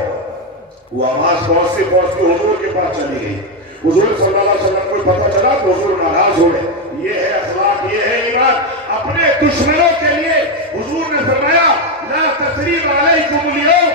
وہ آواز پہنچتی حضور کے پاس چلی گئی. حضور صلی اللہ علیہ وسلم کو پتہ چلا تو حضور ناراض ہوئے. یہ ہے اخلاق، یہ ہے ایمان. اپنے دشمنوں کے لیے حضور نے فرمایا لا تثریب علیکم اليوم.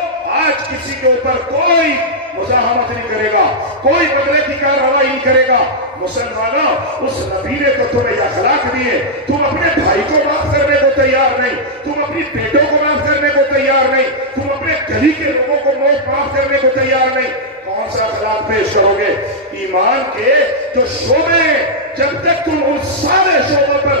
آج کسی کے اوپر کوئی مزاحمت نہیں کرے گا، کوئی بدلے کی کارروائی نہیں کرے گا. مسلمانوں، اس نبی نے تو تمہیں یہ اخلاق دیے، تم اپنے بھائی کو معاف کرنے کو تیار نہیں، تم اپنی بیٹوں کو معاف کرنے کو تیار نہیں، تم اپنے گلی کے لوگوں کو معاف کرنے کو تیار نہیں. کون سا اخلاق پیش کرو گے؟ ایمان کے جو شعبے ہیں جب تک تم ان سارے شعبوں پر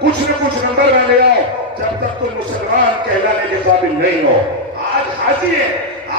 کچھ نہ کچھ نمبر نہ لے آؤ جب تک تم مسلمان کہلانے کے قابل نہیں ہو. آج حاجی ہے،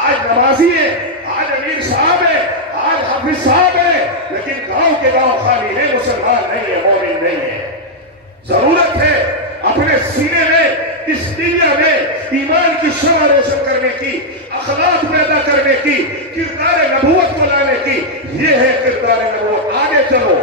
آج نمازی ہے، آج امیر صاحب ہے، آج حافظ صاحب ہے، لیکن گاؤں کے گاؤں خالی ہے، مسلمان نہیں ہے، مومن نہیں ہے. ضرورت ہے اپنے سینے میں اس دنیا میں ایمان کی شمع روشن کرنے کی، اخلاق پیدا کرنے کی، کردار نبوت کو لانے کی. یہ ہے کردار نبوت. آگے چلو.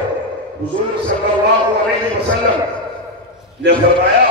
حضور صلی اللہ علیہ وسلم نے فرمایا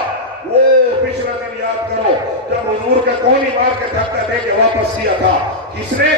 وہ پچھلا دن یاد کرو جب حضور کا کونی مار کے دھکا دے کے واپس کیا تھا. کس نے؟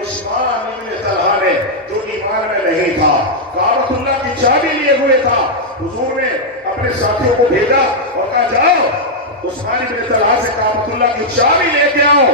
عثمان بن طلحہ نے، جو ایمان میں نہیں تھا، کعبۃ اللہ کی چابی لیے ہوئے تھا. حضور نے اپنے ساتھیوں کو بھیجا اور کہا جاؤ عثمان بن طلحہ سے کعبۃ اللہ کی چابی لے کے آؤ.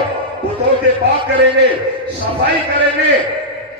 بتوں کے پاک کریں گے، صفائی کریں گے،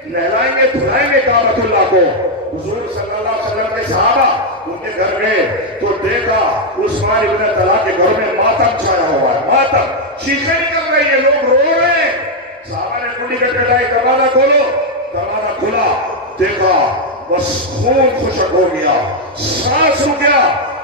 نہلائیں گے، دھلائیں گے کعبۃ اللہ کو. حضور صلی اللہ علیہ وسلم کے صحابہ ان کے گھر گئے تو دیکھا عثمان بن طلحہ کے گھر میں ماتم چھایا ہوا ہے. ماتم، چیخیں نکل رہی ہیں، لوگ رو رہے ہیں. صحابہ نے کنڈی کر کے لائی، دروازہ کھولو. دروازہ کھلا، دیکھا بس خون خشک ہو گیا، سانس رک گیا.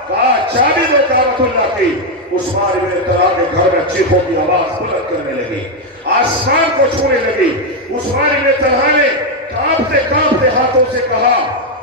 کہا چابی دو کعبۃ اللہ کی. عثمان بن طلحہ کے گھر میں چیخوں کی آواز بلند کرنے لگی، آسمان کو چھونے لگی. عثمان بن طلحہ نے کانپتے کانپتے ہاتھوں سے کہا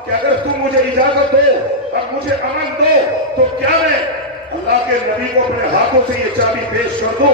کہ اگر تم مجھے اجازت دو اور مجھے امن دو تو کیا میں اللہ کے نبی کو اپنے ہاتھوں سے یہ چابی پیش کر دوں؟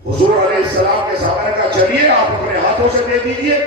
حضور علیہ السلام کے صحابہ نے کہا چلیے آپ اپنے ہاتھوں سے دے دیجئے.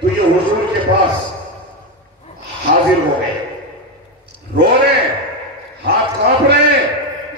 تو یہ حضور کے پاس حاضر ہو گئے، رو رہے، ہاتھ کانپ رہے ہیں.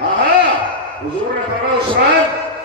ہاں حضور نے فرمایا عثمان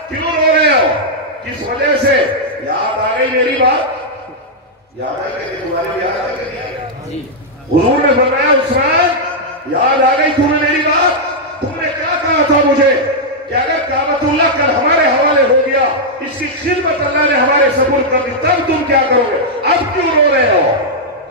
کیوں رو رہے ہو؟ کس وجہ سے؟ یاد آ گئی میری بات؟ یاد آ گئی تمہاری بھی یاد آ گئی؟ حضور نے فرمایا عثمان یاد آ گئی تمہیں میری بات؟ تم نے کیا کہا تھا مجھے کہ اگر کعبۃ اللہ کل ہمارے حوالے ہو گیا، اس کی خدمت اللہ نے ہمارے سپرد کر دی، تب تم کیا کرو گے؟ اب کیوں رو رہے ہو؟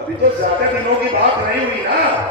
ابھی تو زیادہ دنوں کی بات نہیں ہوئی نا.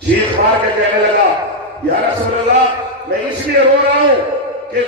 چیخ مار کے کہنے لگا یا رسول اللہ میں اس لیے رو رہا ہوں کہ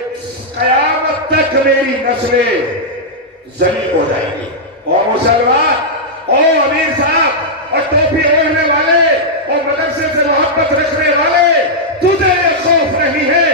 قیامت تک میری نسلیں ذلیل ہو جائیں گی. اور مسلمان اور امیر صاحب اور ٹوپی اوڑھنے والے اور مدرسے سے محبت رکھنے والے، تجھے یہ خوف نہیں ہے.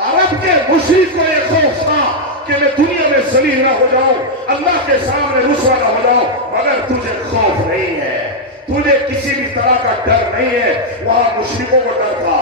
عرب کے مشرک کو یہ خوف تھا کہ میں دنیا میں ذلیل نہ ہو جاؤں، اللہ کے سامنے رسوا نہ ہو جاؤں، مگر تجھے خوف نہیں ہے، تجھے کسی بھی طرح کا ڈر نہیں ہے. وہاں مشرکوں کو ڈر تھا.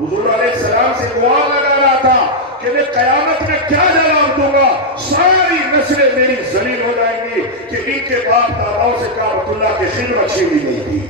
حضور علیہ السلام سے دعا لگا رہا تھا کہ میں قیامت میں کیا جواب دوں گا؟ ساری نسلیں میری ذلیل ہو جائیں گی کہ ان کے باپ داداؤں سے کعبۃ اللہ کی خدمت چھینی نہیں تھی.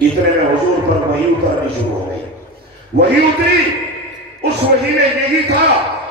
اتنے میں حضور پر وحی اترنی شروع ہو گئی. وحی اتری، اس وحی میں یہی تھا،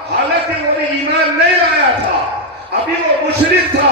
حالانکہ وہ نے ایمان نہیں لایا تھا، ابھی وہ مشرک تھا،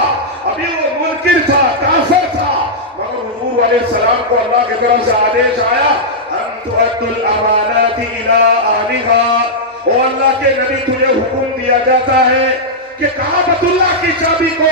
ابھی وہ منکر تھا، کافر تھا، مگر حضور علیہ السلام کو اللہ کی طرف سے آدیش آیا ان تؤدوا الامانات الى اهلها. او اللہ کے نبی تجھے حکم دیا جاتا ہے کہ کعبۃ اللہ کی چابی کو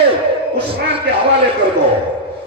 عثمان کے حوالے کر دو.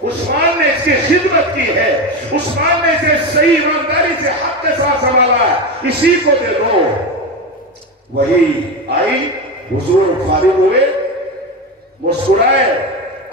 عثمان نے اس کی خدمت کی ہے، عثمان نے اسے صحیح ایمانداری سے حق کے ساتھ سنبھالا ہے، اسی کو دے دو. وہی آئی، حضور فارغ ہوئے، مسکرائے،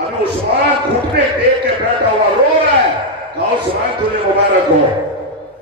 ابھی عثمان گھٹنے ٹیک کے بیٹھا ہوا رو رہا ہے. کہا عثمان تجھے مبارک ہو.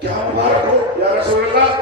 کیا مبارک ہو یا رسول اللہ؟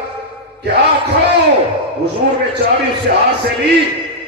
کیا کھاؤ؟ حضور نے چابی اس کے ہاتھ سے لی,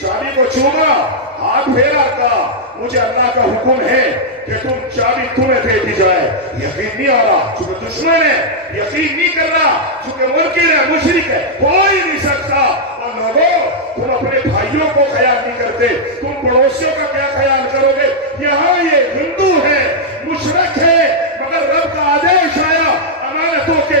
چابی کو چوما, ہاتھ پھیرا, کہا مجھے اللہ کا حکم ہے کہ تم چابی تمہیں دے دی جائے. یقین نہیں آ رہا چونکہ دشمن ہے, یقین نہیں کر رہا چونکہ منکر ہے, مشرک ہے, کوئی نہیں سکتا. اور لوگوں تم اپنے بھائیوں کو خیال نہیں کرتے, تم پڑوسیوں کا کیا خیال کرو گے؟ یہاں یہ ہندو ہے, مشرک ہے, مگر رب کا آدیش آیا امانتوں کے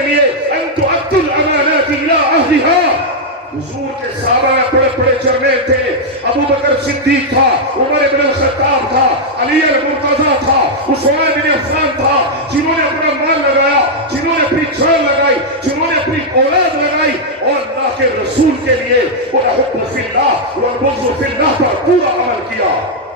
لیے ان تؤدوا الامانات الى اہلها. حضور کے صحابہ میں بڑے بڑے جرنیل تھے. ابو بکر صدیق تھا, عمر بن الخطاب تھا, علی المرتضی تھا, عثمان بن عفان تھا, جنہوں نے اپنا مال لگایا, جنہوں نے اپنی جان لگائی, جنہوں نے اپنی اولاد لگائی اور اللہ کے رسول کے لیے الحب فی اللہ والبغض فی اللہ پر پورا عمل کیا.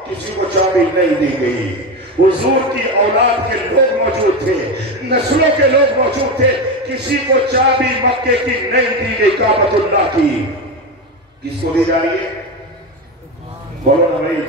کسی کو چابی نہیں دی گئی. حضور کی اولاد کے لوگ موجود تھے, نسلوں کے لوگ موجود تھے, کسی کو چابی مکے کی نہیں دی گئی, کعبۃ اللہ کی. کس کو دی جا رہی ہے؟ بولو نا بھائی.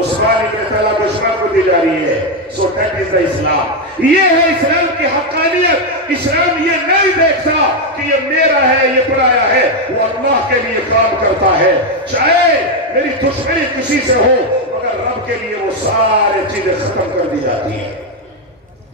عثمان ابن طلحہ دشمن کو دی جا رہی ہے. سو دیٹ از دا اسلام. یہ ہے اسلام کی حقانیت. اسلام یہ نہیں دیکھتا کہ یہ میرا ہے, یہ پرایا ہے, وہ اللہ کے لیے کام کرتا ہے. چاہے میری دشمنی کسی سے ہو مگر رب کے لیے وہ سارے چیزیں ختم کر دی جاتی ہیں.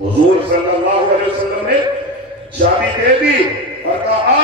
حضور صلی اللہ علیہ وسلم نے چابی دے دی اور کہا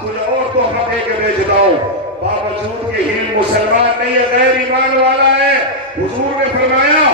تجھے اور تحفہ دے کے بھیجتا ہوں. باوجود کہ ہی مسلمان نہیں ہے, غیر ایمان والا ہے. حضور نے فرمایا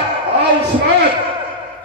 عثمان,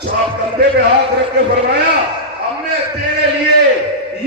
چاپ کندھے پہ ہاتھ رکھ کے فرمایا ہم نے تیرے لیے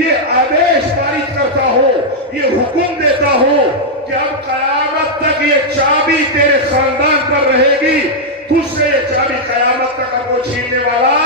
یہ آدیش پارد کرتا ہوں, یہ حکم دیتا ہوں کہ اب قیامت تک یہ چابی تیرے خاندان پر رہے گی. تجھ سے یہ چابی قیامت تک اب وہ چھیننے والا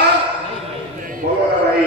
بولو نا بھائی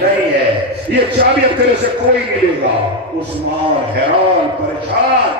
نہیں ہے. یہ چابی اب تیرے سے کوئی نہیں لے گا. عثمان حیران پریشان,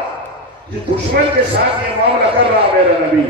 یہ دشمن کے ساتھ یہ معاملہ کر رہا میرا نبی.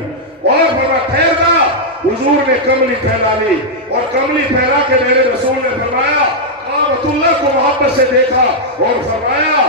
اور فرما ٹھہرنا. حضور نے کملی پھیلا لی اور کملی پھیلا کے میرے رسول نے فرمایا کعبۃ اللہ کو محبت سے دیکھا اور فرمایا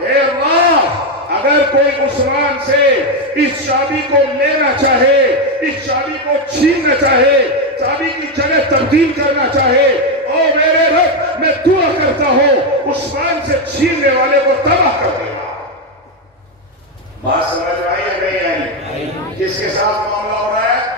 اے اللہ اگر کوئی عثمان سے اس چابی کو لینا چاہے, اس چابی کو چھیننا چاہے, چابی کی جگہ تبدیل کرنا چاہے, او میرے رب میں دعا کرتا ہوں عثمان سے چھیننے والے کو تباہ کر دے گا. بات سمجھ آئی یا نہیں آئی؟ کس کے ساتھ معاملہ ہو رہا ہے؟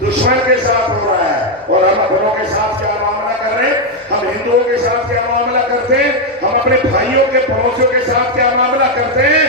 دشمن کے ساتھ ہو رہا ہے. اور ہم اپنوں کے ساتھ کیا معاملہ کر رہے ہیں؟ ہم ہندوؤں کے ساتھ کیا معاملہ کرتے ہیں؟ ہم اپنے بھائیوں کے پڑوسیوں کے ساتھ کیا معاملہ کرتے ہیں؟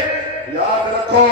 یاد رکھو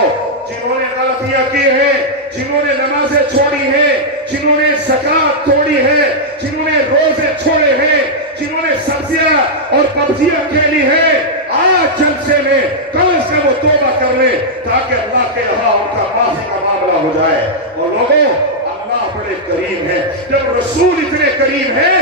جنہوں نے غلطیاں کی ہیں, جنہوں نے نمازیں چھوڑی ہیں, جنہوں نے زکوٰۃ توڑی ہے, جنہوں نے روزے چھوڑے ہیں, جنہوں نے سبزیاں اور پبزیاں کھیلی ہیں, آج جلسے میں کل سے وہ توبہ کر لیں تاکہ اللہ کے یہاں ان کا معافی کا معاملہ ہو جائے. اور لوگوں اللہ بڑے کریم ہے. جب رسول اتنے کریم ہے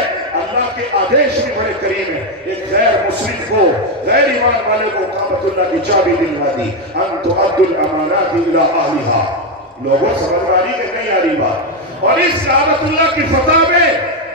اللہ کے آدیش بھی بڑے کریم ہے. ایک غیر مسلم کو, غیر ایمان والے کو کعبۃ اللہ کی چابی دلوا دی, ان تؤدوا الامانات الی اہلها. لوگوں سمجھ والی کہ نہیں آ رہی بات؟ اور اس کعبۃ اللہ کی فتح میں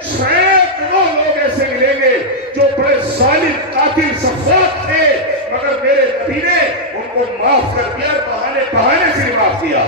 سینکڑوں لوگ ایسے ملیں گے جو بڑے ظالم قاتل سفاک تھے مگر میرے نبی نے ان کو معاف کر دیا, بہانے سے معاف کیا,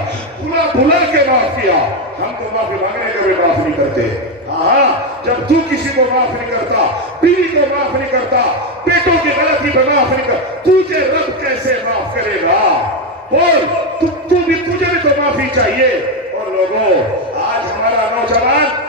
بلا کے معاف کیا. ہم تو معافی مانگنے کے بھی معاف نہیں کرتے. ہاں جب تو کسی کو معاف نہیں کرتا, بیوی کو معاف نہیں کرتا, بیٹوں کی غلطی پر معاف نہیں کرتا, تجھے رب کیسے معاف کرے گا؟ بول تجھے بھی تو معافی چاہیے. اور لوگوں آج ہمارا نوجوان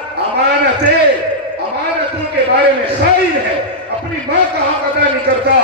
امانتوں کے بارے میں خائن ہے. اپنی ماں کا حق ادا نہیں کرتا,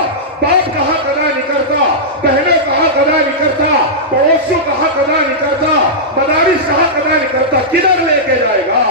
باپ کا حق ادا نہیں کرتا, بہنوں کا حق ادا نہیں کرتا, پڑوسیوں کا حق ادا نہیں کرتا, مدارس کا حق ادا نہیں کرتا. کدھر لے کے جائے گا؟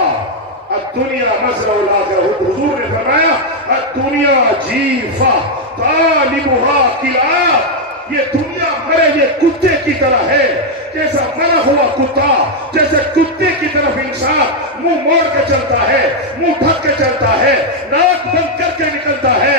الدنیا مزرع الاخرہ. حضور نے فرمایا الدنیا جیفہ طالبها کلاب. یہ دنیا مرے یہ کتے کی طرح ہے. جیسا مرا ہوا کتا, جیسے کتے کی طرف انسان منہ موڑ کے چلتا ہے, منہ ڈھک کے چلتا ہے, ناک بند کر کے نکلتا ہے,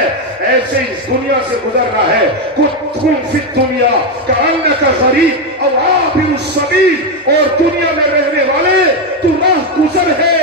ایسے اس دنیا سے گزرنا ہے. کن فی الدنیا کأنک غریب او عابر السبیل. اور دنیا میں رہنے والے تو راہ گزر ہے.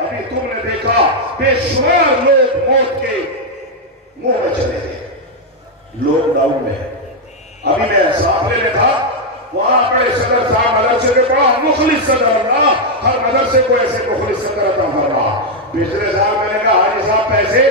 ابھی تم نے دیکھا بے شمار لوگ موت کے منہ میں چلے گئے لاک ڈاؤن میں. ابھی میں سافرے میں تھا, وہاں بڑے صدر صاحب مدرسے کے پڑھا مخلص صدر اللہ ہر مدرسے کو ایسے مخلص صدر عطا فرما. پچھلے سال میں نے کہا حاجی صاحب پیسے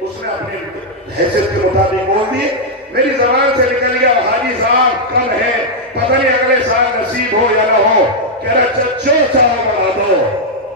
اس نے اپنی حیثیت کے مطابق بول دیے. میری زبان سے نکل گیا حاجی صاحب کل ہے پتہ نہیں اگلے سال نصیب ہو یا نہ ہو. کہہ رہا جو چاہو بڑھا دو.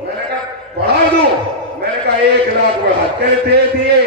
میں نے کہا بڑھا دو. میں نے کہا 1 لاکھ بڑھا کے دے دیے.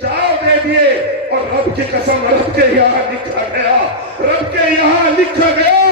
چاہو دے دیے. اور رب کی قسم رب کے یہاں لکھا گیا رب کے یہاں لکھا گیا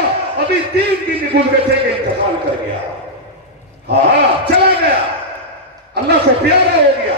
ابھی 3 دن گزرے تھے کہ انتقال کر گیا. ہاں چلا گیا. اللہ کو پیارا ہو گیا.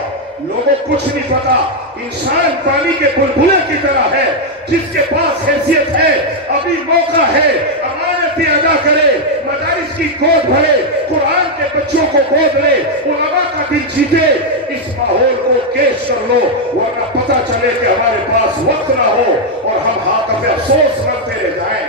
لوگوں کچھ نہیں پتا. انسان پانی کے بلبلے کی طرح ہے. جس کے پاس حیثیت ہے ابھی موقع ہے امانتیں ادا کرے مدارس کی گود بھرے قرآن کے بچوں کو گود لے علماء کا دل جیتے. اس ماحول کو کیش کر لو ورنہ پتہ چلے کہ ہمارے پاس وقت نہ ہو اور ہم ہاتھ پہ افسوس کرتے رہ جائیں.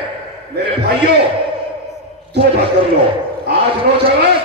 میرے بھائیوں توبہ کر لو. آج نوجوان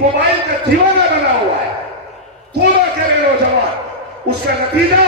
موبائل کا دیوانہ بنا ہوا ہے. توبہ کرے نوجوان. اس کا نتیجہ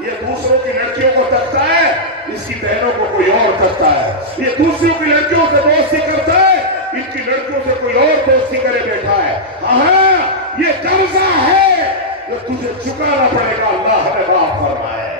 یہ دوسروں کی لڑکیوں کو تکتا ہے اس کی بہنوں کو کوئی اور تکتا ہے. یہ دوسروں کی لڑکیوں سے دوستی کرتا ہے ان کی لڑکیوں سے کوئی اور دوستی کرے بیٹھا ہے. ہاں یہ قرضہ ہے جو تجھے چکانا پڑے گا. اللہ ہمیں معاف فرمائے.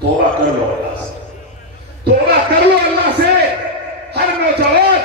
توبہ کر لو اللہ سے. توبہ کر لو اللہ سے. ہر نوجوان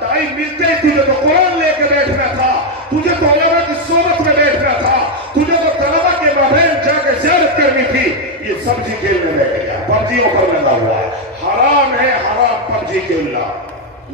ٹائم ملتے ہی تجھے تو قرآن لے کے بیٹھنا تھا. تجھے تو علماء کی صحبت میں بیٹھنا تھا. تجھے تو طلبہ کے مابین جا کے زیارت کرنی تھی. یہ سبزی کھیلنے بیٹھ گیا. پبجیوں پر لگا ہوا ہے. حرام ہے حرام پبجی کھیلنا.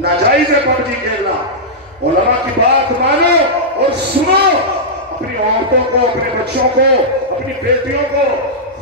ناجائز ہے پبجی کھیلنا. علماء کی بات مانو اور سنو. اپنی عورتوں کو اپنے بچوں کو اپنی بیٹیوں کو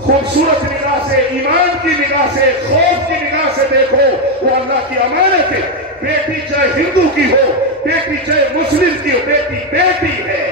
خوبصورت نگاہ سے ایمان کی نگاہ سے خوف کی نگاہ سے دیکھو. وہ اللہ کی امانت ہے. بیٹی چاہے ہندو کی ہو بیٹی چاہے مسلم کی ہو بیٹی بیٹی ہے.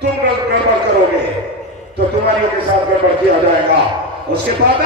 تم گڑبڑ کرو گے تو تمہاریوں کے ساتھ گڑبڑ کیا جائے گا. اس کے بعد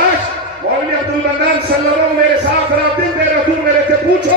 مولوی عبدالمنان صلی اللہ علیہ وسلم میرے ساتھ رات دن دے رہا. تم میرے سے پوچھو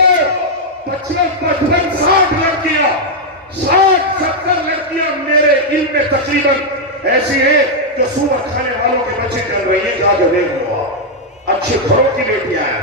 55 60 لڑکیاں 60-70 لڑکیاں میرے علم میں تقریباً ایسی ہیں جو سور کھانے والوں کے بچے چل رہی ہیں. جا کے دیکھ لو. اچھے گھروں کی بیٹیاں ہیں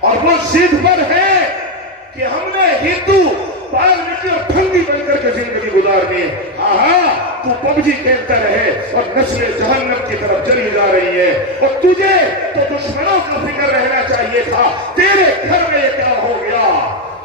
اور وہ ضد پر ہے کہ ہم نے ہندو پال نکل اور پھنگی بن کر کے زندگی گزارنی ہے. ہاں تو پبجی کھیلتا رہے اور نسل جہنم کی طرف چلی جا رہی ہے. اور تجھے تو دشمنوں کا فکر رہنا چاہیے تھا. تیرے گھر میں یہ کیا ہو گیا.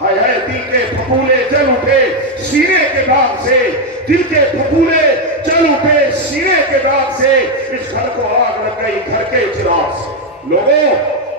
ہائے ہائے دل کے پھپولے جل اٹھے سینے کے داغ سے. دل کے پھپولے جل اٹھے سینے کے داغ سے. اس گھر کو آگ لگ گئی گھر کے چراغ سے. لوگوں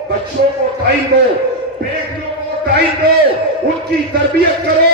بچوں کو ٹائم دو بیٹیوں کو ٹائم دو. ان کی تربیت کرو.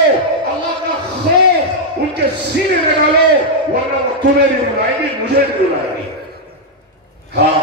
اللہ کا خوف ان کے سینے میں ڈالو ورنہ وہ تمہیں بھی رلائیں گی مجھے بھی رلائیں گی. ہاں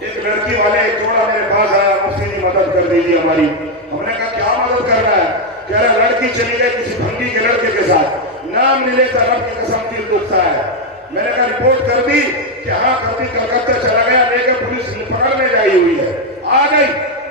ایک لڑکی والے ایک جوڑا میرے پاس آیا. مفتی جی مدد کر دیجیے ہماری. ہم نے کہا کیا مدد کر رہا ہے. کہہ رہا لڑکی چلی گئی کسی بھنگی کے لڑکے کے ساتھ. نام نہیں لیتا رب کی قسم دل دکھتا ہے. میں نے کہا رپورٹ کر دی کہ ہاں کبھی کلکتہ چلا گیا لے کر پولیس پکڑنے جائی ہوئی ہے. آ گئی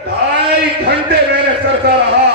2.5 گھنٹے محنت کرتا رہا.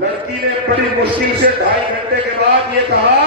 لڑکی نے بڑی مشکل سے 2.5 گھنٹے کے بعد یہ کہا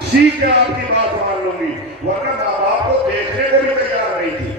ٹھیک ہے آپ کی بات مان لوں گی. ورنہ ماں باپ کو دیکھنے کو بھی تیار نہیں تھی.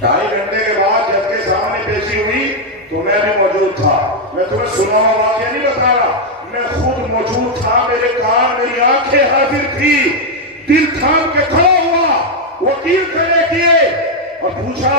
2.5 گھنٹے کے بعد جب کے سامنے پیشی ہوئی تو میں بھی موجود تھا. میں تمہیں سنا ہوا واقعہ نہیں بتا رہا. میں خود موجود تھا. میرے کان میری آنکھیں حاضر تھی. دل تھام کے کھڑا ہوا. وکیل کھڑے کیے اور پوچھا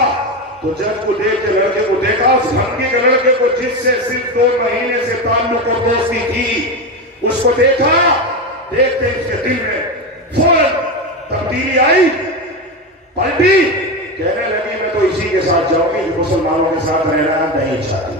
تو جج کو دیکھ کے لڑکے کو دیکھا. اس بھنگی کے لڑکے کو جس سے صرف 2 مہینے سے تعلق اور دوستی تھی اس کو دیکھا. دیکھتے اس کے دل میں فوراً تبدیلی آئی. پلٹی کہنے لگی میں تو اسی کے ساتھ جاؤں گی مسلمانوں کے ساتھ رہنا نہیں چاہتی.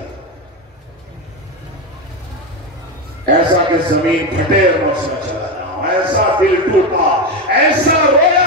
ایسا کہ زمین پھٹے اور مسئلہ چلا جاؤں. ایسا دل ٹوٹا ایسا رویا.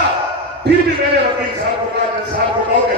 پھر بھی میں نے وکیل صاحب کو کہا جج صاحب کو کہا کہ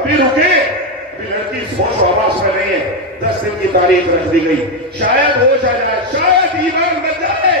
ابھی رکے ابھی لڑکی اس ہوش و حواس میں نہیں ہے. 10 دن کی تاریخ رکھ دی گئی. شاید ہوش آ جائے شاید ایمان بن جائے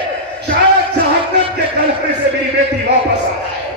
شاید جہنم کے کلفے سے میری بیٹی واپس آ جائے.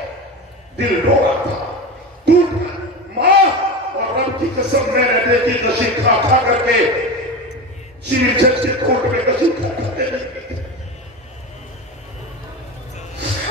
دل رویا تھا ٹوٹ ماں اور رب کی قسم میں نے بیٹی کشی کھا کھا کر کے چیف جج کے کورٹ میں کشی کھا کھاتے رہی.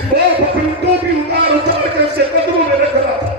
باپ اپنی ٹوپی اتار کے اس کے قدموں میں رکھ رہا تھا.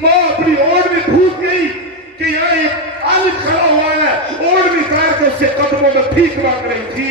ماں اپنی اوڑھ میں کہ یہاں ایک عالم کھڑا ہوا ہے، اوڑھنی اتار کے اس کے قدموں میں بھیک مانگ رہی تھی،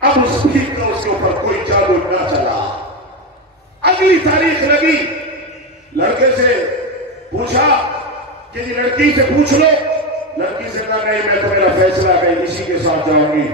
اب اس بھیک کا اس کے اوپر کوئی جادو نہ چلا۔ اگلی تاریخ لگی، لڑکے سے پوچھا کہ جی لڑکی سے پوچھ لو، لڑکی سے کہا نہیں میں تو میرا فیصلہ کہیں اسی کے ساتھ جاؤں گی۔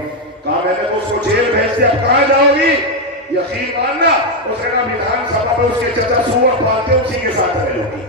کہا میں نے اس کو جیل بھیج دیا، اب کہاں جاؤ گی؟ یقین ماننا اس نے کہا ویدھان سبھا میں اس کے چچا سور پالتے اسی کے ساتھ رہ لوں گی۔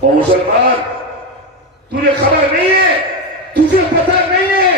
اور مسلمان تجھے خبر نہیں ہے، تجھے پتہ نہیں ہے،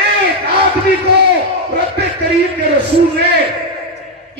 ایک آدمی کو رب کریم کے رسول نے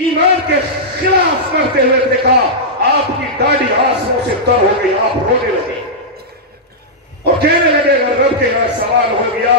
ایمان کے خلاف کرتے ہوئے دیکھا، آپ کی داڑھی آنسوؤں سے تر ہو گئی، آپ رونے لگے اور کہنے لگے اگر رب کے گھر سوال ہو گیا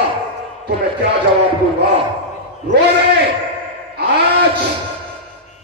تو میں کیا جواب دوں گا؟ رو رہے۔ آج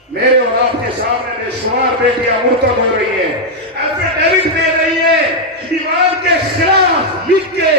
میرے اور آپ کے سامنے بے شمار بیٹیاں مرتد ہو رہی ہیں، ایفیڈیوٹ دے رہی ہیں، ایمان کے خلاف لکھ کے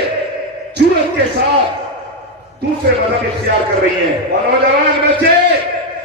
جرأت کے ساتھ دوسرے مذہب اختیار کر رہی ہیں۔ اور نوجوان بچے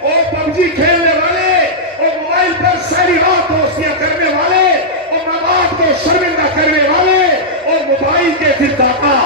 اور پب جی کھیلنے والے اور موبائل پر ساری رات دوستیاں کرنے والے اور ماں باپ کو شرمندہ کرنے والے اور موبائل کے دلداتا،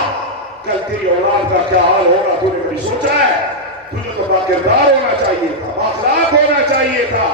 کل تیری اولاد کا کیا حال ہوگا تو نے کبھی سوچا ہے؟ تجھے تو باکردار ہونا چاہیے تھا، بااخلاق ہونا چاہیے تھا،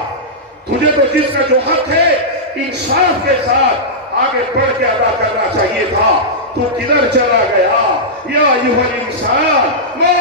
تجھے تو جس کا جو حق ہے انصاف کے ساتھ آگے بڑھ کے ادا کرنا چاہیے تھا، تو کدھر چلا گیا؟ یا ایھا الانسان ما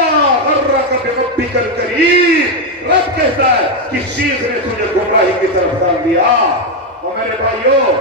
غرک بربک الکریم، رب کہتا ہے کس چیز نے تجھے گمراہی کی طرف ڈال دیا؟ اور میرے بھائیوں،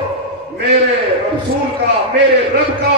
میرے رسول کا، میرے رب کا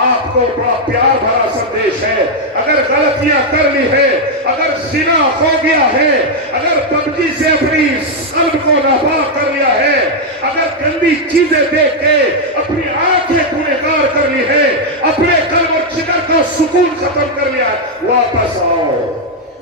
آپ کو بڑا پیار بھرا سندیش ہے۔ اگر غلطیاں کر لی ہے، اگر زنا ہو گیا ہے، اگر پبجی سے اپنی قلب کو ناپاک کر لیا ہے، اگر گندی چیزیں دیکھ کے اپنی آنکھیں گنہگار کر لی ہے، اپنے قلب اور جگر کا سکون ختم کر لیا ہے، واپس آؤ،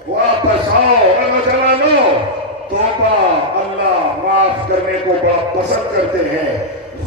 واپس آؤ۔ اور نوجوانوں، توبہ اللہ معاف کرنے کو بڑا پسند کرتے ہیں،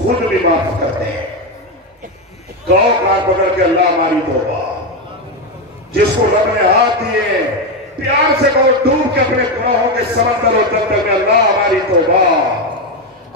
خود بھی معاف کرتے ہیں۔ کہو کان پکڑ کے اللہ ہماری توبہ، جس کو رب نے ہاتھ دیے پیار سے کہو ڈوب کے اپنے گناہوں کے سمندر اور دلدل میں اللہ ہماری توبہ،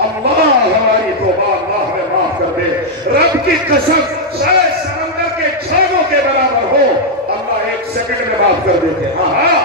اللہ ہماری توبہ، اللہ ہمیں معاف کر دے۔ رب کی قسم شاید سمندر کے چھاگوں کے برابر ہو، اللہ ایک سیکنڈ میں معاف کر دیتے۔ ہاں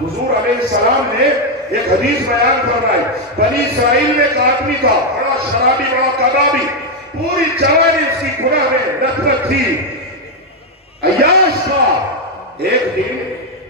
حضور علیہ السلام نے ایک حدیث بیان فرمائی، بنی اسرائیل میں ایک آدمی تھا، بڑا شرابی، بڑا کبابی، پوری جوانی اس کی گناہ میں نفرت تھی، عیاش تھا۔ ایک دن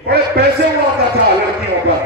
بڑے پیسے اڑاتا تھا لڑکیوں پر،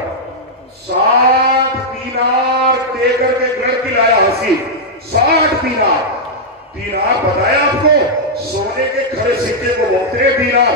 60 دینار دے کر کے لڑکی لایا حسین، 60 دینار بتایا آپ کو، سونے کے کھڑے سکے کو بولتے ہیں دینار۔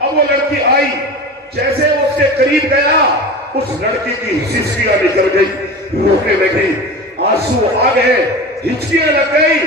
اب وہ لڑکی آئی، جیسے اس کے قریب گیا، اس لڑکی کی ہچکیاں نکل گئی، رونے لگی، آنسو آ گئے، ہچکیاں لگ گئی۔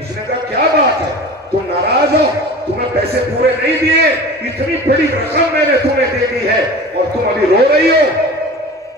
اس نے کہا کیا بات ہے، تم ناراض ہو، تمہیں پیسے پورے نہیں دیے، اتنی بڑی رقم میں نے تمہیں دے دی ہے اور تم ابھی رو رہی ہو؟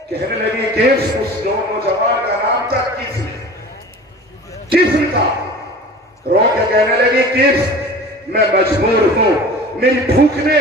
کہنے لگی کیس، اس نوجوان کا نام تھا کفل کا، رو کے کہنے لگی کیس میں مجبور ہوں، میری بھوک نے،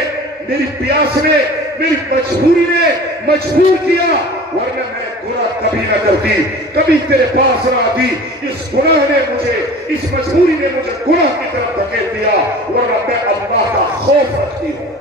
میری پیاس نے، میری مجبوری نے مجبور کیا، ورنہ میں گناہ کبھی نہ کرتی، کبھی تیرے پاس نہ آتی۔ اس گناہ نے مجھے، اس مجبوری نے مجھے گناہ کی طرف دھکیل دیا، ورنہ میں اللہ کا خوف رکھتی ہوں۔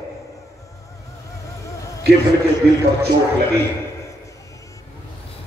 کفل کے دل پر چوٹ لگی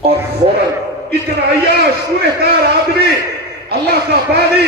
اور فوراً اتنا عیاش گنہگار آدمی، اللہ کا باغی،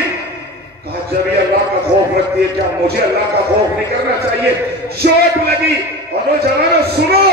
کہا جب یہ اللہ کا خوف رکھتی ہے کیا مجھے اللہ کا خوف نہیں کرنا چاہیے؟ چوٹ لگی اور نوجوانوں سنو،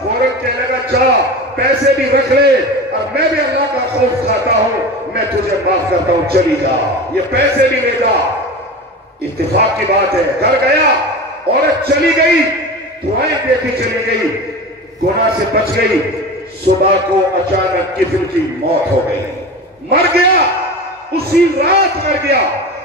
فوراً کہنے لگا جا پیسے بھی رکھ لے اور میں بھی اللہ کا خوف کھاتا ہوں، میں تجھے معاف کرتا ہوں، چلی جا، یہ پیسے بھی لے جا۔ اتفاق کی بات ہے، گھر گیا، عورت چلی گئی، دعائیں دیتی چلی گئی، گناہ سے بچ گئی۔ صبح کو اچانک کفل کی موت ہو گئی، مر گیا، اسی رات مر گیا۔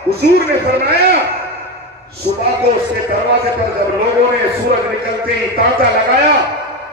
حضور نے فرمایا صبح کو اس کے دروازے پر جب لوگوں نے سورج نکلتے ہی تانتا لگایا،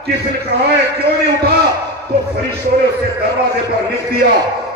کفل کہاں ہے، کیوں نہیں اٹھا؟ تو فرشتوں نے اس کے دروازے پر لکھ دیا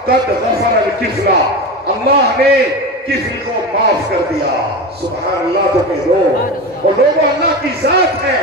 قد غفر الکفل، اللہ نے کفل کو معاف کر دیا۔ سبحان اللہ تو کہو۔ اور لوگوں اللہ کی ذات ہے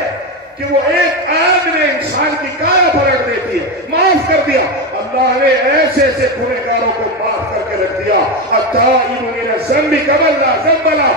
کہ وہ ایک آیت میں انسان کی کار پلٹ دیتی ہے، معاف کر دیا۔ اللہ نے ایسے ایسے گنہگاروں کو معاف کر کے رکھ دیا۔ التائب من ذنبی کمل لا ذنبلا،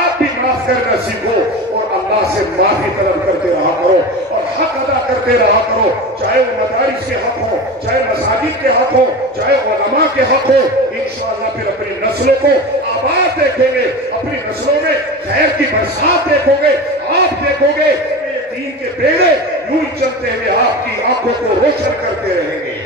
آپ بھی معاف کرنا سیکھو اور اللہ سے معافی طلب کرتے رہا کرو اور حق ادا کرتے رہا کرو، چاہے وہ مدارس کے حق ہو، چاہے مساجد کے حق ہو، چاہے علماء کے حق ہو۔ انشاءاللہ پھر اپنی نسلوں کو آباد دیکھیں گے، اپنی نسلوں میں خیر کی برسات دیکھو گے، آپ دیکھو گے کہ دین کے بیڑے یوں ہی چلتے ہوئے آپ کی آنکھوں کو روشن کرتے رہیں گے۔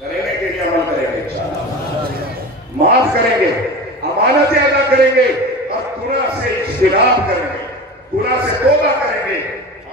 کریں گے کہ نہیں عمل کریں گے انشاءاللہ؟ معاف کریں گے، امانتیں ادا کریں گے اور گناہ سے اجتناب کریں گے، گناہ سے توبہ کریں گے۔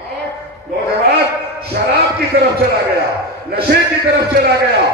اور نوجوان شراب کی طرف چلا گیا، نشے کی طرف چلا گیا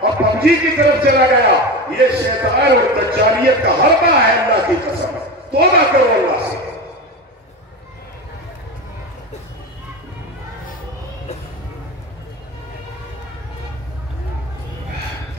اور پبجی کی طرف چلا گیا، یہ شیطان اور دجالیت کا حربہ ہے، اللہ کی قسم۔ توبہ کرو اللہ سے۔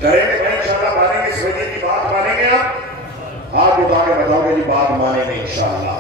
کریں گے بھائی انشاءاللہ، مانیں گے اس وجہ کی بات مانیں گے آپ؟ آپ اٹھا کے بتاؤ گے جی بات مانیں گے انشاءاللہ۔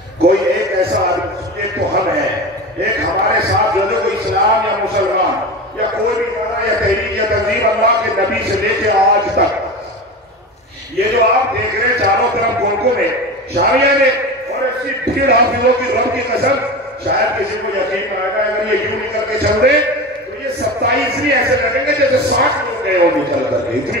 کوئی ایک ایسا آدمی، ایک تو ہم ہیں، ایک ہمارے ساتھ جو ہے کوئی اسلام یا مسلمان یا کوئی بھی ادارہ یا تحریک یا تنظیم اللہ کے نبی سے لے کے آج تک یہ جو آپ دیکھ رہے ہیں چاروں طرف ملکوں میں شامیہ نے اور ایسی بھیڑ حافظوں کی رب کی قسم، شاید کسی کو یقین نہ آئے گا اگر یہ یوں نکل کے چل دے تو یہ 27 بھی ایسے لگیں گے جیسے 60 لوگ گئے ہو نکل کر کے۔ اتنی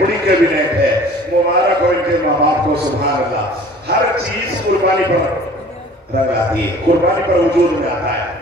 بڑی کیبنٹ ہے، مبارک ہو ان کے ماں باپ کو، سبحان اللہ۔ ہر چیز قربانی پر رنگ آتی ہے، قربانی پر وجود میں آتا ہے۔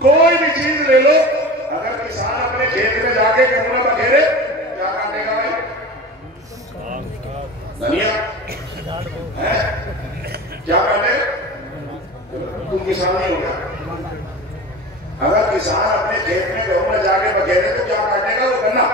کوئی بھی چیز لے لو، اگر کسان اپنے کھیت میں جا کے کمرہ بکھیرے کیا کاٹے گا بھائی؟ دنیا کیا کاٹے گا؟ تم کسان نہیں ہوگا۔ اگر کسان اپنے کھیت میں گہوں میں جا کے بکھیرے تو کیا کاٹے گا؟ وہ گنا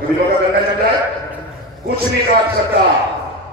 کبھی لوگا گنا جم جائے کچھ نہیں کاٹ سکتا۔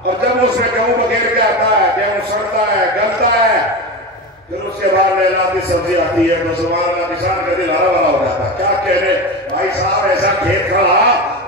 اور جب اس میں گہوں بکھیر کے آتا ہے، گہوں سڑتا ہے، گلتا ہے، پھر اس کے بعد لہلاتی سبزی آتی ہے تو سبحان اللہ کسان کا دل ہرا بھرا ہو جاتا ہے۔ کیا کہنے بھائی صاحب، ایسا کھیت کھڑا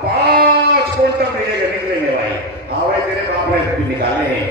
5 کنٹل نکلیں گے بھائی۔ ہاں بھائی تیرے باپ نے بھی نکالے ہیں،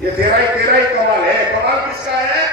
یہ تیرا ہی کمال ہے۔ کمال کس کا ہے؟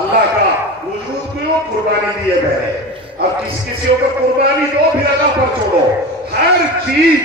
اللہ کا۔ وجود کیوں؟ قربانی دی ہے پہلے، اب کسی اوپر قربانی دو پھر اللہ پر چھوڑو۔ ہر چیز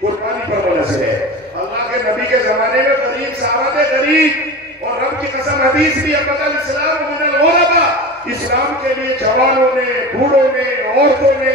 قربانی پر منحصر ہے۔ اللہ کے نبی کے زمانے میں غریب صحابہ غریب، اور رب کی قسم حدیث بھی ابتدأ الاسلام من الغرباء، اسلام کے لیے جوانوں نے، بوڑھوں نے، عورتوں نے،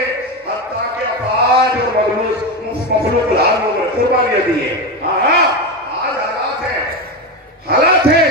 حتیٰ کہ افواج اور مخلوق الحال نے قربانیاں دی ہیں۔ ہاں آج حالات ہیں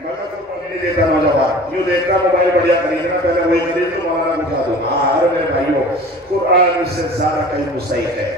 مگر قربانی نہیں دیتا نوجوان، یوں دیکھتا موبائل بڑھیا خریدنا، پہلے وہی خرید تو مولانا بٹھا دوں۔ ہاں میرے بھائیوں، قرآن اس سے زیادہ کہیں مستحق ہے۔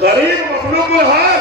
غریب مخلوق الحال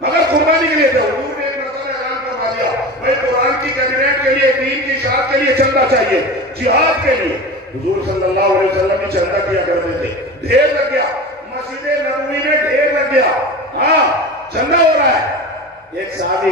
مگر قربانی کے لیے تھے۔ حضور نے ایک مرتبہ اعلان کروا دیا بھائی قرآن کی کیبنٹ کے لیے، دین کی اشاعت کے لیے چندہ چاہیے، جہاد کے لیے۔ حضور صلی اللہ علیہ وسلم نے چندہ کیا کرتے تھے، ڈھیر لگ گیا، مسجد نبوی میں ڈھیر لگ گیا، ہاں چندہ ہو رہا ہے۔ ایک صحابی،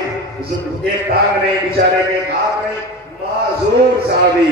ایک ٹانگ نہیں بیچارے کے، ایک ہاتھ نہیں، معذور صحابی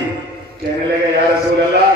کہنے لگے یا رسول اللہ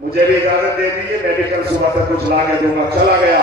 مجھے بھی اجازت دے دیجیے، میں بھی کل صبح تک کچھ لا کے دوں گا۔ چلا گیا،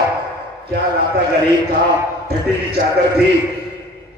کیا لاتا؟ غریب تھا، پھٹی ہوئی چادر تھی،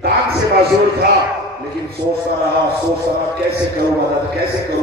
ٹانگ سے معذور تھا، لیکن سوچتا رہا کیسے کروں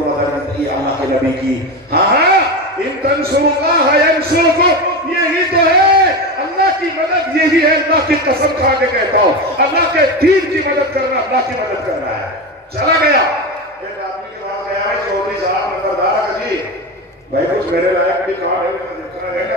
مدد یہ اللہ کے نبی کی۔ ہاں ان تنصروا اللہ ینصرکم، یہی تو ہے اللہ کی مدد، یہی ہے اللہ کی قسم کھا کے کہتا ہوں، اللہ کے دین کی مدد کرنا اللہ کی مدد کرنا ہے۔ چلا گیا، ایک آدمی کے پاس گیا ہے، چودھری صاحب نمبردار کا جی بھائی کچھ میرے لائق بھی کام ہے،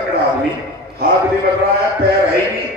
بڑا آدمی، ہاتھ نہیں بن رہا ہے، پیر ہے ہی نہیں،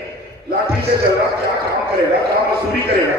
لاٹھی سے چل رہا، کیا کام کرے گا، کیا مزدوری کرے گا؟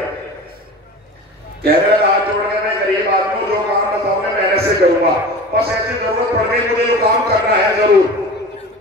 کہنے لگا ہاتھ جوڑ کے میں غریب آدمی، جو کام بتاؤں میں محنت سے کروں گا، بس ایسی ضرورت پڑ گئی مجھے جو کام کرنا ہے ضرور۔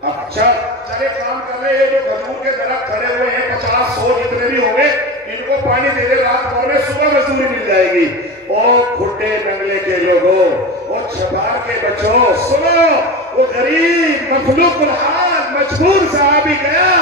اچھا چلے کام کر لے، یہ جو کھجور کے درخت کھڑے ہوئے ہیں 50-100 جتنے بھی ہوں گے، ان کو پانی دے دے، رات بھر میں صبح مزدوری مل جائے گی۔ او کھٹے ننگلے کے لوگوں، او چھپار کے بچوں، سنو، وہ غریب مخلوق الحال مجبور صحابی گیا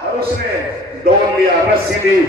اور اس نے ڈول لیا، رسی دی،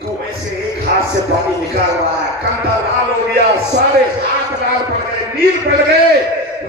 کنویں سے ایک ہاتھ سے پانی نکال رہا ہے، کندھا لال ہو گیا، سارے ہاتھ لال پڑ گئے، نیل پڑ گئے،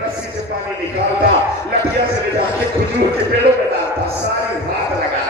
رسی سے پانی نکالتا، لٹیا سے لے جا کے کھجور کے پیڑوں میں ڈالتا، ساری رات لگا،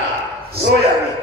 سویا نہیں۔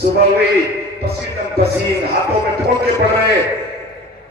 صبح ہوئی، پسینہ پسین، ہاتھوں میں پھونکے پڑ رہے،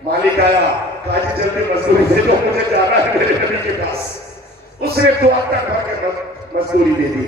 مالک آیا، کہا جی جلدی مزدوری دے دو، مجھے جانا ہے میرے نبی کے پاس۔ اس نے دعا کا بھر کے مزدوری دے دی۔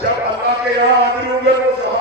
جب اللہ کے یہاں آدمی ہوگا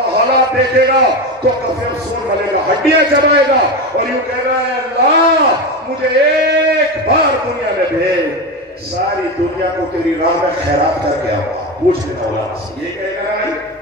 حالات دیکھے گا تو کفر افسوس ملے گا، ہڈیاں چبائے گا اور یوں کہہ رہا ہے اللہ مجھے ایک بار دنیا میں بھیج، ساری دنیا کو تیری راہ میں خیرات کر کے آؤں گا۔ پوچھ لینا مولانا سے، یہ کہے گا نہیں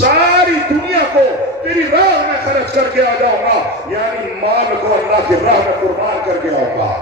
ساری دنیا کو تیری راہ میں خرچ کر کے آ جاؤں گا، یعنی مال کو اللہ کی راہ میں قربان کر کے آؤں گا۔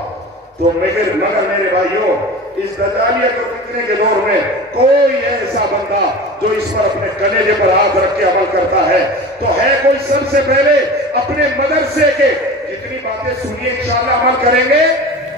تو مگر میرے بھائیوں، اس دجالیہ کو فتنے کے دور میں کوئی ایسا بندہ جو اس پر اپنے کلیجے پر ہاتھ رکھ کے عمل کرتا ہے تو ہے کوئی سب سے پہلے اپنے مدرسے کے جتنی باتیں سنیے انشاءاللہ عمل کریں گے،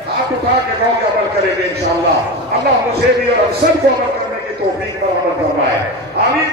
ہاتھ اٹھا کے کہو کہ عمل کریں گے انشاءاللہ۔ اللہ مجھے بھی اور ہم سب کو عمل کرنے کی توفیق پر عمل فرمائے، آمین۔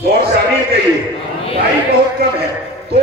زور سے آمین کہیے، بھائی بہت کم ہے تو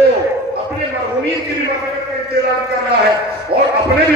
اپنے مرحومین کی بھی مغفرت کا انتظام کرنا ہے اور اپنے بھی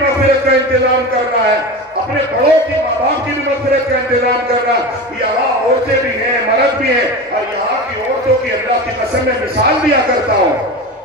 مغفرت کا انتظام کرنا ہے، اپنے بڑوں کی ماں باپ کی بھی مغفرت کا انتظام کرنا۔ یہاں عورتیں بھی ہیں، مرد بھی ہیں، اور یہاں کی عورتوں کی اللہ کی قسم میں مثال دیا کرتا ہوں۔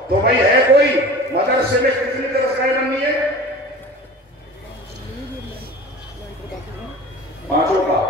تو بھائی ہے کوئی مدرسے میں کتنی درسگاہیں بننی ہے؟ 5 کا۔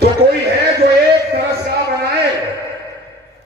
تو کوئی ہے جو ایک درسگاہ بنائے،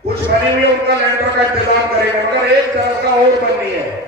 کچھ بنی ہوئی ان کا لینڈر کا انتظام کرے گا، مگر ایک درسگاہ اور بننی ہے۔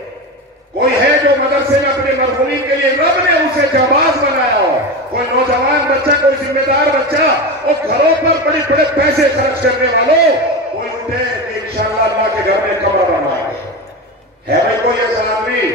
کوئی ہے جو مدرسے میں اپنے مرحومین کے لیے رب نے اسے جانباز بنایا ہو، کوئی نوجوان بچہ، کوئی ذمہ دار بچہ اور گھروں پر بڑے بڑے پیسے خرچ کرنے والوں، کوئی اٹھے کہ انشاءاللہ اللہ کے گھر میں کمرہ بنوائیں گے۔ ہے بھائی کوئی ایسا آدمی؟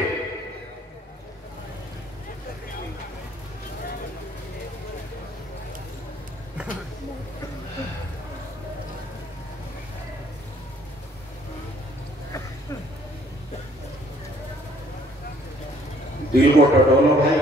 دل کو ٹٹولو بھائی،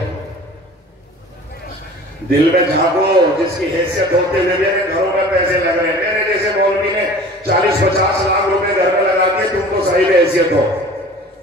دل میں جھانکو، جس کی حیثیت ہوتے ہوئے بھی گھروں میں پیسے لگ رہے ہیں۔ میرے جیسے مولوی نے 40-50 لاکھ روپے گھر میں لگا دیے، تم کو صحیح حیثیت ہو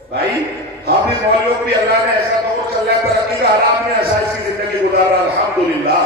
بھائی۔ حافظ مولویوں کو بھی اللہ نے ایسا دور چل رہا ہے، ترقی کا ہر آدمی ایسا اس کی زندگی گزار رہا الحمدللہ۔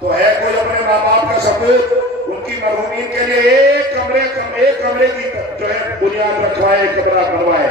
تو ہے کوئی اپنے ماں باپ کا سپوت ان کی مرحومین کے لیے ایک کمرے کی جو ہے بنیاد رکھوائے، کمرہ بنوائے؟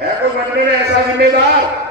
ہے کوئی مجمع میں ایسا ذمہ دار؟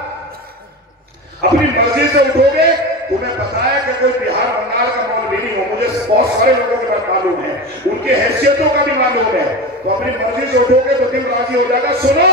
اپنی مرضی سے اٹھو گے، تمہیں پتا ہے کہ کوئی بہار بنگال کا مولوی نہیں ہو، مجھے بہت سارے لوگوں کے بات معلوم ہے، ان کی حیثیتوں کا بھی معلوم ہے، تو اپنی مرضی سے اٹھو گے تو دل راضی ہو جائے گا۔ سنو،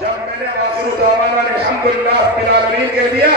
جب میں نے آخر دعوانا الحمدللہ رب العالمین کہہ دیا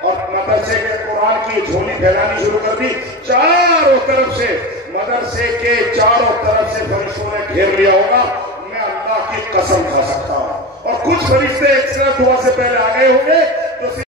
اور مدرسے کے قرآن کی جھولی پھیلانی شروع کر دی، چاروں طرف سے مدرسے کے چاروں طرف سے فرشتوں نے گھیر لیا ہوگا، میں اللہ کی قسم کھا سکتا ہوں۔ اور کچھ فرشتے ایکسٹرا دعا سے پہلے آ گئے ہوں گے تو